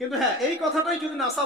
কিন্তু হ্যাঁ, এই কথাটাই যদি নাসা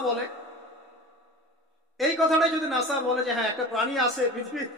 বলে, যে হ্যাঁ একটা প্রাণী আছে পৃথিবীর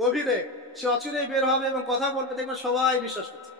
গভীরে, সে অচিরেই বের হবে এবং কথা বলবে, দেখবেন সবাই বিশ্বাস করছে।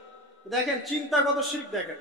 দেখেন চিন্তাগত শিরক, দেখেন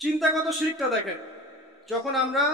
চিন্তাগত শিরকটা দেখেন। যখন আমরা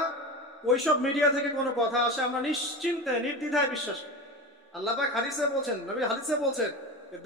ওইসব মিডিয়া থেকে কোনো কথা আসে, আমরা নিশ্চিন্তে নির্দ্বিধায় বিশ্বাস করি। আল্লাহ পাক হাদিসে বলছেন, নবী হাদিসে বলছেন,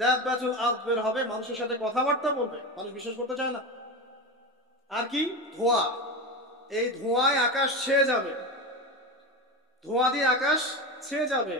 দাব্বাতুল আরদ বের হবে, মানুষের সাথে কথাবার্তা বলবে, মানুষ বিশ্বাস করতে চায় না। আর কি? ধোঁয়া, এই ধোঁয়ায় আকাশ ছেয়ে যাবে, ধোঁয়া দিয়ে আকাশ ছেয়ে যাবে।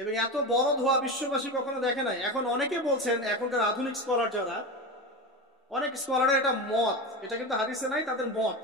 এবং এত বড় ধোঁয়া বিশ্ববাসী কখনো দেখে নাই। এখন অনেকে বলছেন, এখনকার আধুনিক স্কলার যারা, অনেক স্কলারের এটা মত, এটা কিন্তু হাদিসে নাই, তাদের মত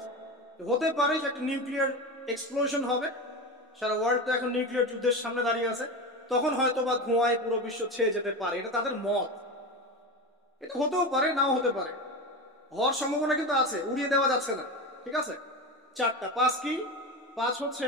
হতে পারে যে একটা নিউক্লিয়ার এক্সপ্লোশন হবে। সারা ওয়ার্ল্ড তো এখন নিউক্লিয়ার যুদ্ধের সামনে দাঁড়িয়ে আছে, তখন হয়তো বা ধোঁয়ায় পুরো বিশ্ব ছেয়ে যেতে পারে। এটা তাদের মত, এটা হতেও পারে, নাও হতে পারে। হওয়ার সম্ভাবনা কিন্তু আছে, উড়িয়ে দেওয়া যাচ্ছে না। ঠিক আছে? 4টা। 5 কি? 5 হচ্ছে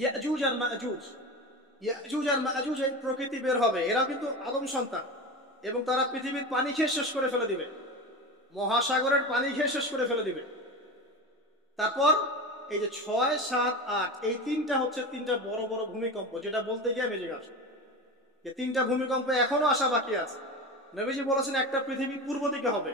ইয়াজুজ আর মাজুজ। ইয়াজুজ আর মাজুজ এই প্রকৃতি বের হবে, এরা কিন্তু আদম সন্তান, এবং তারা পৃথিবীর পানি খেয়ে শেষ করে ফেলে দিবে, মহাসাগরের পানি খেয়ে শেষ করে ফেলে দিবে। তারপর এই যে 6, 7, 8 এই 3টা হচ্ছে 3টা বড় বড় ভূমিকম্প, যেটা বলতে গিয়ে মেজে গেছে। এই 3টা ভূমিকম্প এখনো আসা বাকি আছে। নবীজি বলেছেন একটা পৃথিবী পূর্ব দিকে হবে।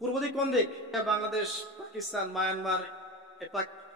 পূর্ব দিক কোন দিক? বাংলাদেশ, পাকিস্তান, মায়ানমার,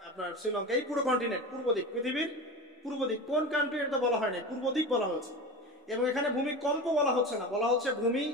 আপনার শ্রীলঙ্কা, এই পুরো কন্টিনেন্ট পূর্ব দিক, পৃথিবীর পূর্ব দিক। কোন কান্ট্রি এটা বলা হয় না, পূর্ব দিক বলা হয়েছে। এবং এখানে ভূমিকম্প বলা হচ্ছে না, বলা হচ্ছে ভূমি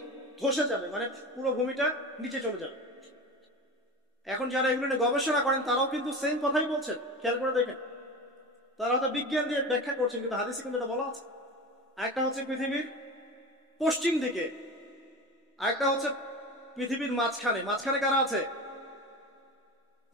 ধসে যাবে, মানে পুরো ভূমিটা নিচে চলে যাবে। এখন যারা এগুলো নিয়ে গবেষণা করেন তারাও কিন্তু সেম কথাই বলছেন, খেয়াল করে দেখেন। তারা হয়তো বিজ্ঞান দিয়ে ব্যাখ্যা করছেন, কিন্তু হাদিসে কিন্তু এটা বলা আছে। আরেকটা হচ্ছে পৃথিবীর পশ্চিম দিকে, আরেকটা হচ্ছে পৃথিবীর মাঝখানে। মাঝখানে কারা আছে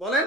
বলেন?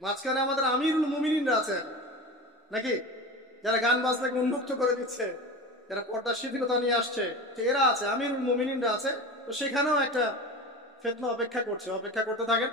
মাঝখানে আমাদের আমিরুল মুমিনিনরা আছে নাকি, যারা গান বাজনাকে উন্মুক্ত করে দিচ্ছে, যারা পর্দার শিথিলতা নিয়ে আসছে, তো এরা আছে, আমিরুল মুমিনিনরা আছে। তো সেখানেও একটা ফিতনা অপেক্ষা করছে, অপেক্ষা করতে থাকেন।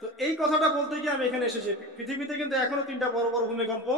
তো এই কথাটা বলতে গিয়ে আমি এখানে এসেছি। পৃথিবীতে কিন্তু এখনো 3টা বড় বড় ভূমিকম্প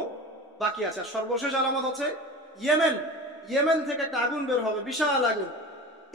বাকি আছে। আর সর্বশেষ আলামত হচ্ছে ইয়েমেন। ইয়েমেন থেকে একটা আগুন বের হবে, বিশাল আগুন।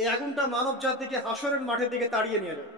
এই আগুনটা মানব জাতিকে হাসরের মাঠের দিকে তাড়িয়ে নিয়ে যাবে।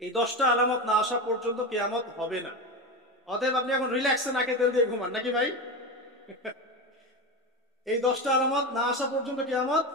এই 10টা আলামত না আসা পর্যন্ত কিয়ামত হবে না। অতএব আপনি এখন রিল্যাক্সে নাকে তেল দিয়ে ঘুমান নাকি ভাই? এই 10টা আলামত না আসা পর্যন্ত কিয়ামত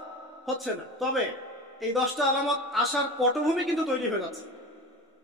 হচ্ছে না। তবে এই 10টা আলামত আসার পটভূমি কিন্তু তৈরি হয়ে যাচ্ছে,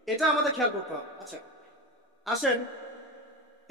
এটা আমাদের খেয়াল করতে হবে। আচ্ছা আসেন,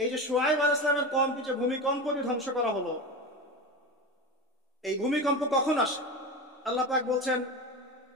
এই যে শুআয়ব আলাইহিস সালামের কওমকে যে ভূমিকম্প দিয়ে ধ্বংস করা হলো, এই ভূমিকম্প কখন আসে? আল্লাহ পাক বলছেন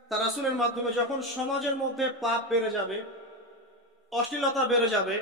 তার রাসূলের মাধ্যমে, যখন সমাজের মধ্যে পাপ বেড়ে যাবে, অশ্লীলতা বেড়ে যাবে,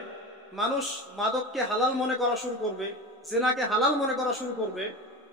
মানুষ মাদককে হালাল মনে করা শুরু করবে, জিনাকে হালাল মনে করা শুরু করবে,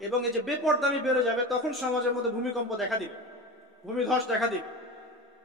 এবং এই যে বেপরদামি বেড়ে যাবে, তখন সমাজের মধ্যে ভূমিকম্প দেখা দিবে, ভূমিধস দেখা দিবে।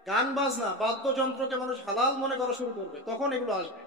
গান বাজনা, বাদ্যযন্ত্রকে মানুষ হালাল মনে করা শুরু করবে, তখন এগুলো আসবে।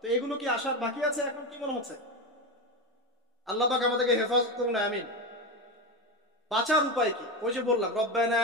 তো এগুলো কি আসার বাকি আছে? এখন কি মনে হচ্ছে? আল্লাহ পাক আমাদেরকে হেফাজত করুন, আমিন। বাঁচার উপায় কি? ওই যে বললাম, রব্বানা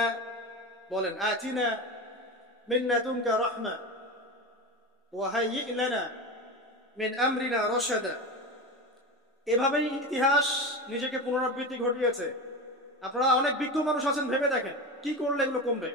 বলেন, আতিনা মিন লাদুনকা রাহমা ওয়া হাইয়্ লানা মিন আমরিনা রাশাদা। এভাবেই ইতিহাস নিজেকে পুনরাবৃত্তি ঘটিয়েছে। আপনারা অনেক বিজ্ঞ মানুষ আছেন, ভেবে দেখেন কি করলে এগুলো কমবে।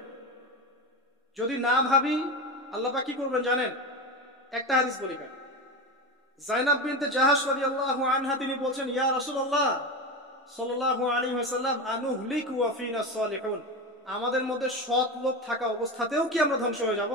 যদি না ভাবি, আল্লাহ পাক কি করবেন জানেন? একটা হাদিস বলি। যায়নাব বিনতে জাহাশ রাদিয়াল্লাহু আনহা তিনি বলছেন, ইয়া রাসূলুল্লাহ সাল্লাল্লাহু আলাইহি ওয়াসাল্লাম, আনুহলিকু ওয়া ফিনা সালিহুন, আমাদের মধ্যে সৎ লোক থাকা অবস্থাতেও কি আমরা ধ্বংস হয়ে যাব?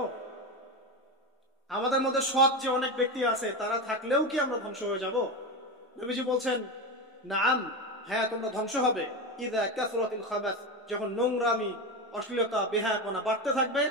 আমাদের মধ্যে সৎ যে অনেক ব্যক্তি আছে তারা থাকলেও কি আমরা ধ্বংস হয়ে যাব? নবীজি বলছেন, নাম, হ্যাঁ তোমরা ধ্বংস হবে। ইযা কাসরাতিল খাবাস, যখন নোংরামি, অশ্লীলতা, বেহায়াপনা বাড়তে থাকবে,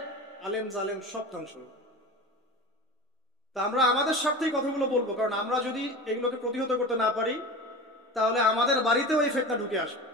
আলেম জালেম সব ধ্বংস হবে। তা আমরা আমাদের স্বার্থেই কথাগুলো বলবো, কারণ আমরা যদি এগুলোকে প্রতিহত করতে না পারি, তাহলে আমাদের বাড়িতেও এই ফিতনা ঢুকে আসবে।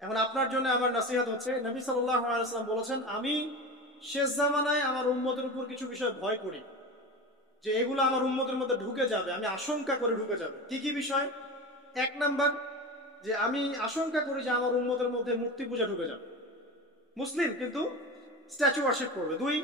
এখন আপনার জন্য আমার নসিহত হচ্ছে, নবী সাল্লাল্লাহু আলাইহি ওয়াসাল্লাম বলেছেন, আমি শেষ জামানায় আমার উম্মতের উপর কিছু বিষয় ভয় করি, যে এগুলো আমার উম্মতের মধ্যে ঢুকে যাবে, আমি আশঙ্কা করে ঢুকে যাবে। কি কি বিষয়? 1 নাম্বার, যে আমি আশঙ্কা করি যে আমার উম্মতের মধ্যে মূর্তি পূজা ঢুকে যাবে, মুসলিম কিন্তু স্ট্যাচু ওয়ার্শিপ করবে। 2,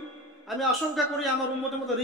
আমি আশঙ্কা করি আমার উম্মতের মধ্যে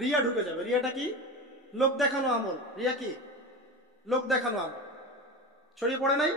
রিয়া ঢুকে যাবে। রিয়াটা কি? লোক দেখানো আমল। রিয়া কি? লোক দেখানো আমল। ছড়িয়ে পড়ে নাই?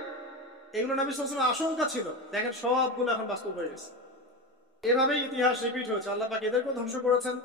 এগুলো নবী সাল্লাল্লাহু আলাইহি ওয়াসাল্লামের আশঙ্কা ছিল। দেখেন সবগুলো এখন বাস্তব হয়ে গেছে। এভাবেই ইতিহাস রিপিট হয়েছে। আল্লাহ পাক এদেরকেও ধ্বংস করেছেন।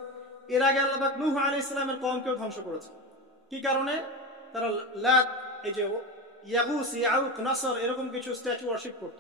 এর আগে আল্লাহ পাক নূহ আলাইহিস সালামের কওমকেও ধ্বংস করেছেন। কি কারণে? তারা লাত, এই যে ইয়াগুস, ইয়াউক, নাসর, এরকম কিছু স্ট্যাচু ওয়ার্শিপ করত।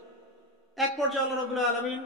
এক পর্যায়ে আল্লাহ রাব্বুল আলামিন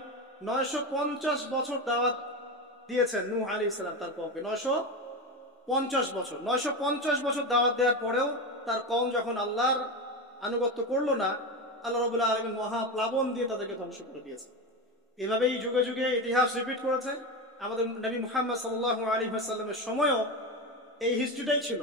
950 বছর দাওয়াত দিয়েছেন নূহ আলাইহিস সালাম তার কওমকে। 950 বছর দাওয়াত দেওয়ার পরেও তার কওম যখন আল্লাহর আনুগত্য করলো না, আল্লাহ রাব্বুল আলামিন মহাপ্লাবন দিয়ে তাদেরকে ধ্বংস করে দিয়েছে। এভাবেই যুগে যুগে ইতিহাস রিপিট করেছে। আমাদের নবী মুহাম্মদ সাল্লাল্লাহু আলাইহি ওয়াসাল্লামের সময়ও এই হিস্ট্রিটাই ছিল।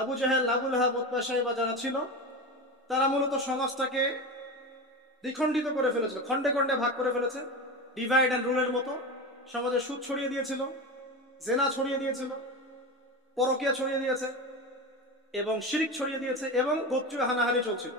আবু জাহেল, আবু লাহাব, উতবা, শাইবা যারা ছিল, তারা মূলত সমাজটাকে দ্বিখণ্ডিত করে ফেলেছিল, খণ্ডে খণ্ডে ভাগ করে ফেলেছে, ডিভাইড অ্যান্ড রুলের মতো। সমাজে সুদ ছড়িয়ে দিয়েছিল, জেনা ছড়িয়ে দিয়েছিল, পরকিয়া ছড়িয়ে দিয়েছে, এবং শিরিক ছড়িয়ে দিয়েছে, এবং গোত্রীয় হানাহানি চলছিল।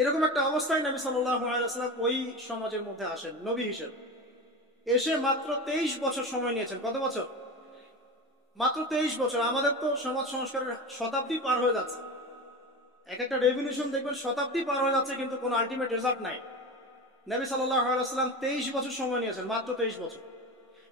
এরকম একটা অবস্থায় নবী সাল্লাল্লাহু আলাইহি ওয়াসাল্লাম ওই সমাজের মধ্যে আসেন নবী হিসেবে। এসে মাত্র 23 বছর সময় নিয়েছেন। কত বছর? মাত্র 23 বছর। আমাদের তো সমাজ সংস্কারের শতাব্দী পার হয়ে যাচ্ছে, এক একটা রেভলিউশন দেখবেন শতাব্দী পার হয়ে যাচ্ছে, কিন্তু কোনো আলটিমেট রেজাল্ট নাই। নবী সাল্লাল্লাহু আলাইহি ওয়াসাল্লাম 23 বছর সময় নিয়েছেন, মাত্র 23 বছর।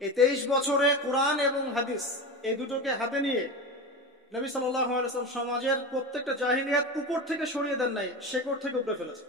এই 23 বছরে কোরআন এবং হাদিস এই দুটোকে হাতে নিয়ে নবী সাল্লাল্লাহু আলাইহি ওয়াসাল্লাম সমাজের প্রত্যেকটা জাহিলিয়াত উপর থেকে সরিয়ে দেন নাই, শেকড় থেকে উপড়ে ফেলেছে।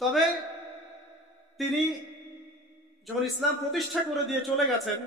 তবে তিনি যখন ইসলাম প্রতিষ্ঠা করে দিয়ে চলে গেছেন,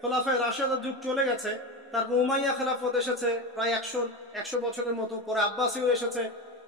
খোলাফায়ে রাশেদার যুগ চলে গেছে, তারপর উমাইয়া খেলাফত এসেছে প্রায় 100 বছরের মতো, পরে আব্বাসীয় এসেছে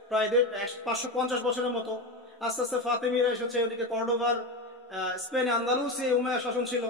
প্রায় 550 বছরের মতো, আস্তে আস্তে ফাতেমিরা এসেছে, ওদিকে কর্ডোভার স্পেনে আন্দালুসি উমাইয়া শাসন ছিল,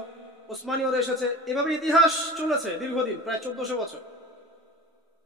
ওসমানীয়রা এসেছে, এভাবে ইতিহাস চলেছে দীর্ঘদিন, প্রায় 1400 বছর।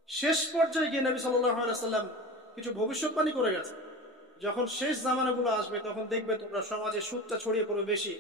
শেষ পর্যায়ে গিয়ে নবী সাল্লাল্লাহু আলাইহি ওয়াসাল্লাম কিছু ভবিষ্যৎবাণী করে গেছে, যখন শেষ জামানাগুলো আসবে তখন দেখবে তোমরা সমাজে সুদটা ছড়িয়ে পড়বে বেশি,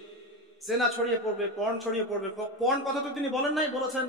জেনা ছড়িয়ে পড়বে, পর্ন ছড়িয়ে পড়বে। পর্ন কথা তো তিনি বলেন নাই, বলেছেন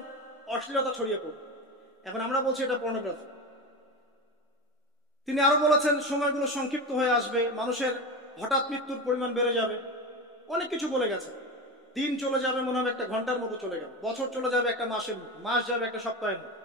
অশ্লীলতা ছড়িয়ে পড়বে। এখন আমরা বলছি এটা পর্নোগ্রাফি। তিনি আরো বলেছেন সময়গুলো সংক্ষিপ্ত হয়ে আসবে, মানুষের হঠাৎ মৃত্যুর পরিমাণ বেড়ে যাবে, অনেক কিছু বলে গেছে। দিন চলে যাবে মনে হবে একটা ঘন্টার মতো চলে গেল, বছর চলে যাবে একটা মাসের মতো, মাস যাবে একটা সপ্তাহের মতো।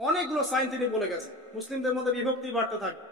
অনেকগুলো সাইন তিনি বলে গেছে। মুসলিমদের মধ্যে বিভক্তি বাড়তে থাকবে,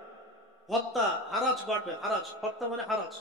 হত্যা হারাজ বাড়বে। হারাজ, হত্যা মানে হারাজ,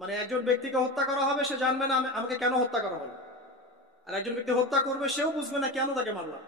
মানে একজন ব্যক্তিকে হত্যা করা হবে, সে জানবে না আমাকে কেন হত্যা করা হলো, আর একজন ব্যক্তি হত্যা করবে, সেও বুঝবে না কেন তাকে মারলাম।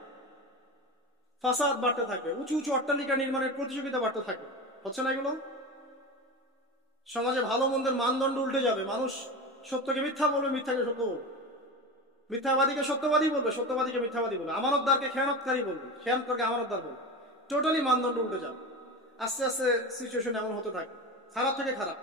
ফাসাদ বাড়তে থাকবে, উঁচু উঁচু অট্টালিকা নির্মাণের প্রতিযোগিতা বাড়তে থাকবে। হচ্ছে না এগুলো? সমাজে ভালো মন্দের মানদণ্ড উল্টে যাবে, মানুষ সত্যকে মিথ্যা বলবে, মিথ্যাকে সত্য বলবে, মিথ্যাবাদীকে সত্যবাদী বলবে, সত্যবাদীকে মিথ্যাবাদী বলবে, আমানতদারকে খেয়ানতকারী বলবে, খেয়ানতকারকে আমানতদার বলবে। টোটালি মানদণ্ড উল্টে যাবে। আস্তে আস্তে সিচুয়েশন এমন হতে থাকে, খারাপ থেকে খারাপ।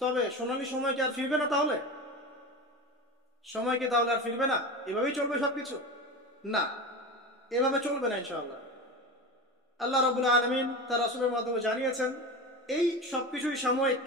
তবে সোনালী সময় কি আর ফিরবে না? তাহলে সময় কি তাহলে আর ফিরবে না? এভাবেই চলবে সবকিছু? না, এভাবে চলবে না ইনশাআল্লাহ। আল্লাহ রাব্বুল আলামিন তার রাসূলের মাধ্যমে জানিয়েছেন এই সবকিছুই সাময়িক,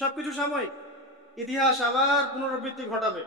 সবকিছু সাময়িক। ইতিহাস আবার পুনরাবৃত্তি ঘটাবে।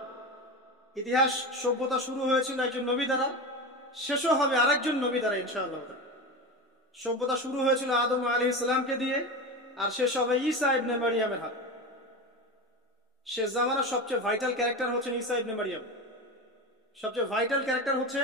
ইতিহাস সভ্যতা শুরু হয়েছিল একজন নবী দ্বারা, শেষও হবে আরেকজন নবী দ্বারা ইনশাআল্লাহ। সভ্যতা শুরু হয়েছিল আদম আলাইহিস সালামকে দিয়ে, আর শেষ হবে ঈসা ইবনে মারইয়ামের হাতে। শেষ জামানার সবচেয়ে ভাইটাল ক্যারেক্টার হচ্ছেন ঈসা ইবনে মারইয়াম। সবচেয়ে ভাইটাল ক্যারেক্টার হচ্ছে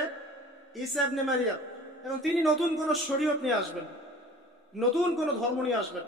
ঈসা ইবনে মারইয়াম। এবং তিনি নতুন কোন শরীয়ত নিয়ে আসবেন, নতুন কোন ধর্ম নিয়ে আসবেন,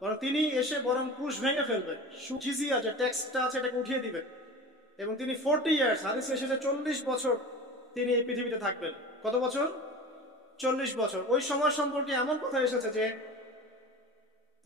বরং তিনি এসে বরং ক্রুশ ভেঙে ফেলবেন, জিজিয়া যে ট্যাক্সটা আছে এটাকে উঠিয়ে দিবেন। এবং তিনি 40 ইয়ার্স, হাদিসে এসেছে 40 বছর তিনি এই পৃথিবীতে থাকবেন। কত বছর? 40 বছর। ওই সময় সম্পর্কে এমন কথা এসেছে যে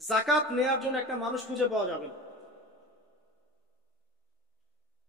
যাকাত নেয়ার জন্য একটা মানুষ খুঁজে পাওয়া যাবে না।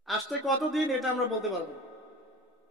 আসতে কতদিন এটা আমরা বলতে পারবো,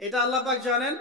এটা আল্লাহ পাক জানেন,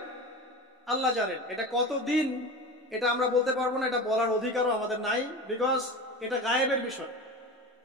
আল্লাহ জানেন। এটা কতদিন এটা আমরা বলতে পারবো না, এটা বলার অধিকারও আমাদের নাই, বিকজ এটা গায়েবের বিষয়।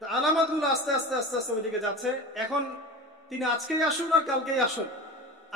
তো আলামতগুলো আস্তে আস্তে আস্তে আস্তে ওইদিকে যাচ্ছে। এখন তিনি আজকেই আসুন আর কালকেই আসুন,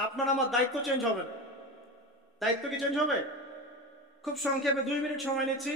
আপনার আমার দায়িত্ব চেঞ্জ হবে না। দায়িত্ব কি চেঞ্জ হবে? খুব সংক্ষেপে 2 মিনিট সময় নিচ্ছি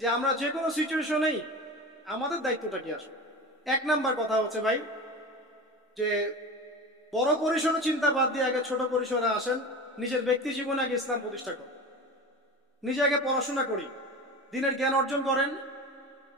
যে আমরা যে কোনো সিচুয়েশনেই আমাদের দায়িত্বটা কি আসবে। 1 নাম্বার কথা হচ্ছে ভাই, যে বড় পরিসরে চিন্তা বাদ দিয়ে আগে ছোট পরিসরে আসেন। নিজের ব্যক্তি জীবনে আগে ইসলাম প্রতিষ্ঠা করেন, নিজে আগে পড়াশোনা করি, দিনের জ্ঞান অর্জন করেন,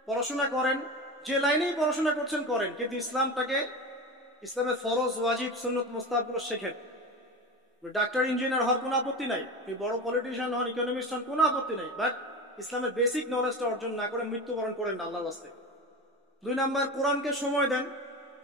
পড়াশোনা করেন, যে লাইনেই পড়াশোনা করছেন করেন, কিন্তু ইসলামটাকে, ইসলামের ফরজ ওয়াজিব সুন্নত মুস্তাহাবগুলো শেখেন। ডাক্তার ইঞ্জিনিয়ার হওয়ার কোনো আপত্তি নাই, আপনি বড় পলিটিশিয়ান হন, ইকোনমিস্ট হন, কোনো আপত্তি নাই, বাট ইসলামের বেসিক নলেজটা অর্জন না করে মৃত্যুবরণ করেন না আল্লাহর রাস্তায়। 2 নাম্বার, কোরআনকে সময় দেন,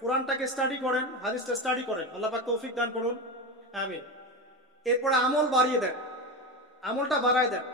কোরআনটাকে স্টাডি করেন, হাদিসটা স্টাডি করেন। আল্লাহ পাক তৌফিক দান করুন, আমিন। এরপরে আমল বাড়িয়ে দেন, আমলটা বাড়ায় দেন।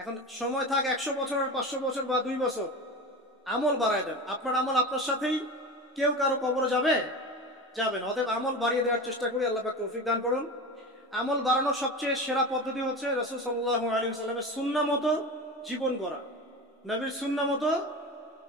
এখন সময় থাক 100 বছর, 500 বছর বা 2 বছর, আমল বাড়ায় দেন। আপনার আমল আপনার সাথেই, কেউ কারো কবরে যাবে না। অতএব আমল বাড়িয়ে দেওয়ার চেষ্টা করি, আল্লাহ পাক তৌফিক দান করুন। আমল বাড়ানোর সবচেয়ে সেরা পদ্ধতি হচ্ছে রাসূল সাল্লাল্লাহু আলাইহি ওয়াসাল্লামের সুন্নাহ মতো জীবন গড়া, নবীর সুন্নাহ মতো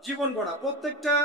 জীবন গড়া। প্রত্যেকটা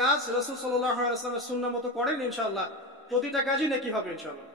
কাজ রাসূল সাল্লাল্লাহু আলাইহি ওয়াসাল্লামের সুন্নাহ মতো করেন, ইনশাআল্লাহ প্রতিটা কাজই নেকি হবে ইনশাআল্লাহ।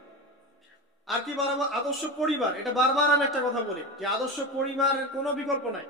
আর কি বাড়াবো? আদর্শ পরিবার। এটা বারবার আমি একটা কথা বলি যে আদর্শ পরিবারের কোনো বিকল্প নাই।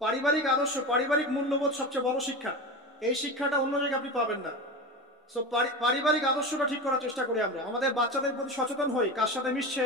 পারিবারিক আদর্শ, পারিবারিক মূল্যবোধ সবচেয়ে বড় শিক্ষা। এই শিক্ষাটা অন্য জায়গায় আপনি পাবেন না। সো পারিবারিক আদর্শটা ঠিক করার চেষ্টা করি আমরা। আমাদের বাচ্চাদের প্রতি সচেতন হই, কার সাথে মিশছে,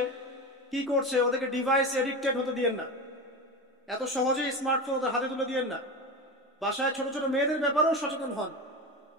কি করছে, ওদেরকে ডিভাইস এডিক্টেড হতে দিয়েন না, এত সহজেই স্মার্টফোন ওদের হাতে তুলে দিয়েন না। বাসায় ছোট ছোট মেয়েদের ব্যাপারেও সচেতন হন,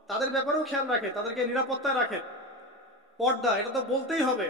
তাদের ব্যাপারেও খেয়াল রাখেন, তাদেরকে নিরাপত্তায় রাখেন। পর্দা, এটা তো বলতেই হবে,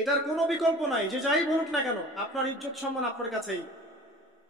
এটার কোনো বিকল্প নাই। যে যাই বলুক না কেন, আপনার ইজ্জত সম্মান আপনার কাছেই,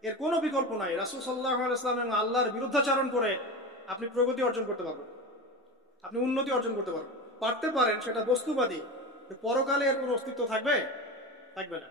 এর কোনো বিকল্প নাই। রাসূল সাল্লাল্লাহু আলাইহি ওয়াসাল্লাম এবং আল্লাহর বিরুদ্ধাচরণ করে আপনি প্রগতি অর্জন করতে পারবেন, আপনি উন্নতি অর্জন করতে পারতে পারেন, সেটা বস্তুবাদী। পরকালে এর কোনো অস্তিত্ব থাকবে? থাকবে না।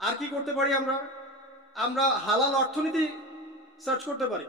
আর কি করতে পারি আমরা? আমরা হালাল অর্থনীতি সার্চ করতে পারি।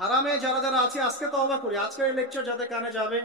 হারামে যারা যারা আছে আজকে তওবা করি, আজকের এই লেকচার যাদের কানে যাবে,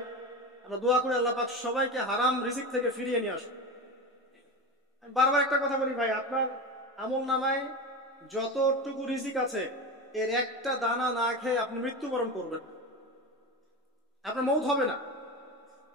আমরা দোয়া করি আল্লাহ পাক সবাইকে হারাম রিজিক থেকে ফিরিয়ে নিয়ে আসুন। আমি বারবার একটা কথা বলি ভাই, আপনার আমল নামায় যতটুকু রিজিক আছে এর একটা দানা না খেয়ে আপনি মৃত্যুবরণ করবেন, আপনার মৌত হবে না।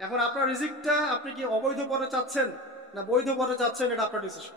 এখন আপনার রিজিকটা আপনি কি অবৈধ পথে চাচ্ছেন না বৈধ পথে চাচ্ছেন, এটা আপনার ডিসিশন।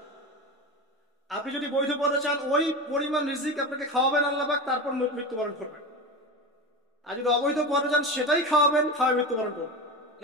আপনি যদি বৈধ পথে চান, ওই পরিমাণ রিজিক আপনাকে খাওয়াবেন আল্লাহ পাক, তারপর মৃত্যুবরণ করবেন। আর যদি অবৈধ পথে চান, সেটাই খাওয়াবেন, খাওয়াই মৃত্যুবরণ করবেন।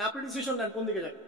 আপনি ডিসিশন নেন কোন দিকে যাবেন।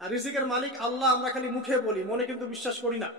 আর রিজিকের মালিক আল্লাহ আমরা খালি মুখে বলি, মনে কিন্তু বিশ্বাস করি না।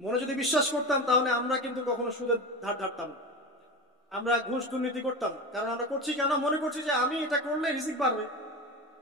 মনে যদি বিশ্বাস করতাম তাহলে আমরা কিন্তু কখনো সুদের ধার ধারতাম না, আমরা ঘুষ দুর্নীতি করতাম না। কারণ আমরা করছি কেন? মনে করছি যে আমি এটা করলে রিজিক বাড়বে।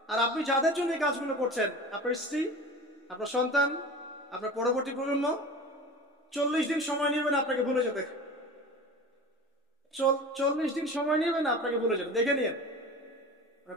আর আপনি যাদের জন্য এই কাজগুলো করছেন, আপনার স্ত্রী, আপনার সন্তান, আপনার পরবর্তী প্রজন্ম, 40 দিন সময় নেবেন আপনাকে ভুলে যেতে। 40 দিন সময় নেবেন আপনাকে ভুলে যেতে, দেখে নিন।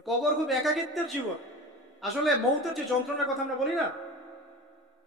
কবর খুব একাকিত্বের জীবন। আসলে মৌতের যে যন্ত্রণার কথা আমরা বলি না,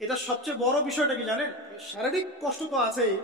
এটা সবচেয়ে বড় বিষয়টা কি জানেন? শারীরিক কষ্ট তো আছেই,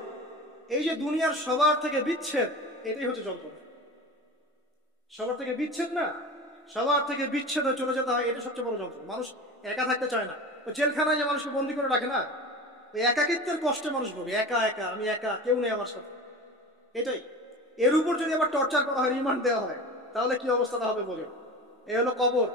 এই যে দুনিয়ার সবার থেকে বিচ্ছেদ, এটাই হচ্ছে যন্ত্রণা। সবার থেকে বিচ্ছেদ না, সবার থেকে বিচ্ছেদ হয়ে চলে যেতে হয়, এটা সবচেয়ে বড় যন্ত্রণা। মানুষ একা থাকতে চায় না। জেলখানায় যে মানুষকে বন্দি করে রাখে না, ওই একাকিত্বের কষ্টে মানুষ ভোগে। একা একা, আমি একা, কেউ নেই আমার সাথে, এটাই। এর উপর যদি আবার টর্চার করা হয়, রিমান্ড দেওয়া হয়, তাহলে কি অবস্থাটা হবে বলুন? এই হলো কবর,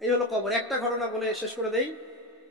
এই হলো কবর। একটা ঘটনা বলে শেষ করে দেই,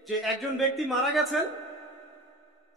যে একজন ব্যক্তি মারা গেছেন,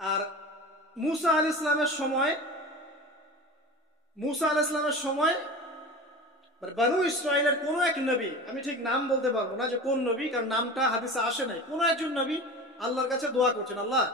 আর মুসা আলাইহিস সালামের সময় বানু ইসরাইলের কোন এক নবী, আমি ঠিক নাম বলতে পারবো না যে কোন নবী, কারণ নামটা হাদিসে আসে নাই, কোন একজন নবী আল্লাহর কাছে দোয়া করছেন, আল্লাহ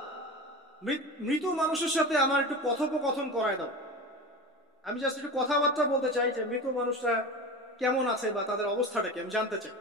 মৃত মানুষের সাথে আমার একটু কথোপকথন করায় দাও। আমি জাস্ট একটু কথাবার্তা বলতে চাই যে মৃত মানুষরা কেমন আছে বা তাদের অবস্থাটা কি, আমি জানতে চাই।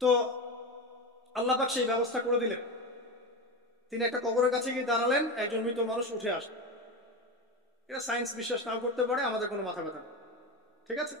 তো আল্লাহ পাক সেই ব্যবস্থা করে দিলেন। তিনি একটা কবরের কাছে গিয়ে দাঁড়ালেন, একজন মৃত মানুষ উঠে আসে। এটা সায়েন্স বিশ্বাস নাও করতে পারে, আমাদের কোনো মাথা ব্যথা নেই, ঠিক আছে?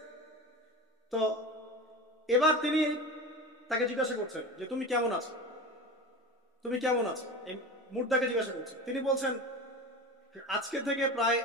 তো এবার তিনি তাকে জিজ্ঞাসা করছেন যে তুমি কেমন আছো, তুমি কেমন আছো, এই মুর্দাকে জিজ্ঞাসা করছেন। তিনি বলছেন আজকে থেকে প্রায়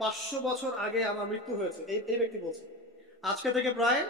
500 বছর আগে আমার মৃত্যু হয়েছে। এই ব্যক্তি বলছে আজকে থেকে প্রায়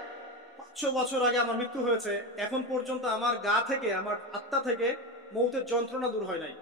500 বছর আগে আমার মৃত্যু হয়েছে, এখন পর্যন্ত আমার গা থেকে, আমার আত্মা থেকে মৌতের যন্ত্রণা দূর হয় নাই।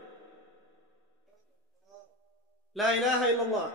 লা ইলাহা ইল্লাল্লাহ।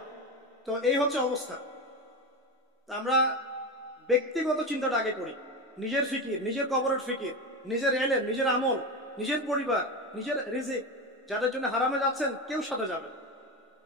তো এই হচ্ছে অবস্থা। আমরা ব্যক্তিগত চিন্তাটা আগে করি, নিজের ফিকির, নিজের কবরের ফিকির, নিজের এলেম, নিজের আমল, নিজের পরিবার, নিজের রিজিক। যাদের জন্য হারামে যাচ্ছেন, কেউ সাথে যাবে,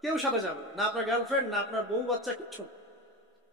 কেউ সাথে যাবে না, আপনার গার্লফ্রেন্ড না, আপনার বউ বাচ্চা, কিচ্ছু।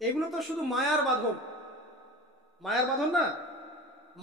এগুলো তো শুধু মায়ার বাঁধন, মায়ার বাঁধন না,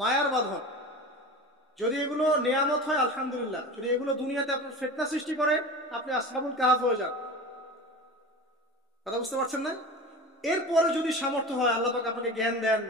মায়ার বাঁধন। যদি এগুলো নেয়ামত হয় আলহামদুলিল্লাহ, যদি এগুলো দুনিয়াতে আপনার ফিতনা সৃষ্টি করে, আপনি আসহাবুল কাহাফ হয়ে যান। কথা বুঝতে পারছেন না? এরপরে যদি সামর্থ্য হয়, আল্লাহ পাক আপনাকে জ্ঞান দেন,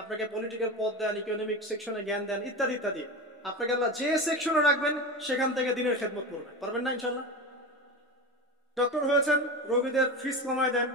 আপনাকে পলিটিক্যাল পদ দেন, ইকোনমিক সেকশনে জ্ঞান দেন, ইত্যাদি ইত্যাদি, আপনাকে আল্লাহ যে সেকশনে রাখবেন সেখান থেকে দিনের খেদমত করবেন, পারবেন না ইনশাল্লাহ? ডক্টর হয়েছেন, রোগীদের ফিস কমায় দেন,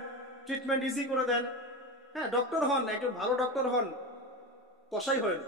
ট্রিটমেন্ট ইজি করে দেন। হ্যাঁ, ডক্টর হন, একজন ভালো ডক্টর হন, কসাই হন।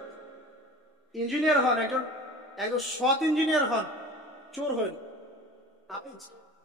ইঞ্জিনিয়ার হন, একজন সৎ ইঞ্জিনিয়ার হন, চোর হন। আপনি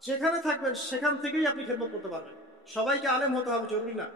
যেখানে থাকবেন সেখান থেকেই আপনি খেদমত করতে পারবেন। সবাইকে আলেম হতে হবে জরুরি না,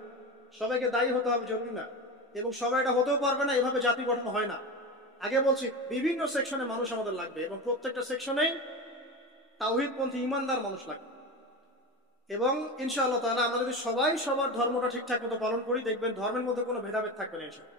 সবাইকে দায়ী হতে হবে জরুরি না, এবং সবাই এটা হতেও পারবে না। এভাবে জাতি গঠন হয় না। আগে বলছি, বিভিন্ন সেকশনে মানুষ আমাদের লাগবে, এবং প্রত্যেকটা সেকশনে তাওহীদপন্থী ইমানদার মানুষ লাগবে। এবং ইনশাআল্লাহ তাআলা আমরা যদি সবাই সবার ধর্মটা ঠিকঠাক মতো পালন করি, দেখবেন ধর্মের মধ্যে কোনো ভেদাভেদ থাকবে না ইনশাআল্লাহ।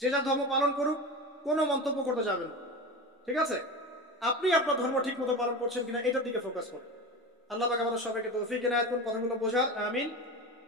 যে যার ধর্ম পালন করুক, কোনো মন্তব্য করতে যাবেন না, ঠিক আছে? আপনি আপনার ধর্ম ঠিক মতো পালন করছেন কিনা এটার দিকে ফোকাস করুন। আল্লাহ পাক আমাদের সবাইকে তৌফিক ইনায়াত করুন কথাগুলো বোঝার, আমিন।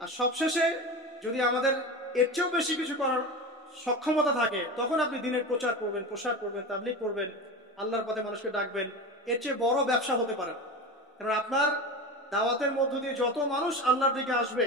আর সবশেষে, যদি আমাদের এর চেয়েও বেশি কিছু করার সক্ষমতা থাকে, তখন আপনি দিনের প্রচার করবেন, প্রসার করবেন, তাবলীগ করবেন, আল্লাহর পথে মানুষকে ডাকবেন। এর চেয়ে বড় ব্যবসা হতে পারে, কারণ আপনার দাওয়াতের মধ্য দিয়ে যত মানুষ আল্লাহর দিকে আসবে,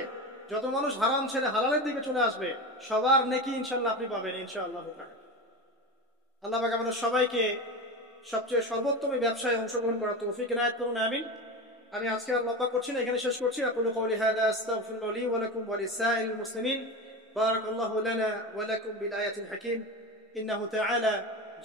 যত মানুষ হারাম ছেড়ে হালালের দিকে চলে আসবে, সবার নেকি ইনশাআল্লাহ আপনি পাবেন ইনশাআল্লাহ। আল্লাহ পাক আমাদের সবাইকে সবচেয়ে সর্বোত্তম ব্যবসায় অংশগ্রহণ করার তৌফিক ইনায়াত করুন, আমিন। আমি আজকে আর লম্বা করছি না, এখানে শেষ করছি। আকুলু কওলি হাযা আস্তাগফিরুল্লাহ লি ওয়া লাকুম ওয়া লিসাইরিল মুসলিমিন। বারাকাল্লাহু লানা ওয়া লাকুম বিল আয়াতিল হাকীম। ইন্নাহু তাআলা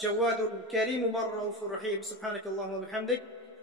জাওয়াদুন কারীমুর রাউফুর রহিম। সুবহানাকাল্লাহুম্মা ওয়া বিহামদিক,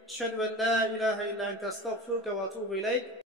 আশহাদু আন লা ইলাহা ইল্লা আনতা আস্তাগফিরুকা ওয়া আতুবু ইলাইক।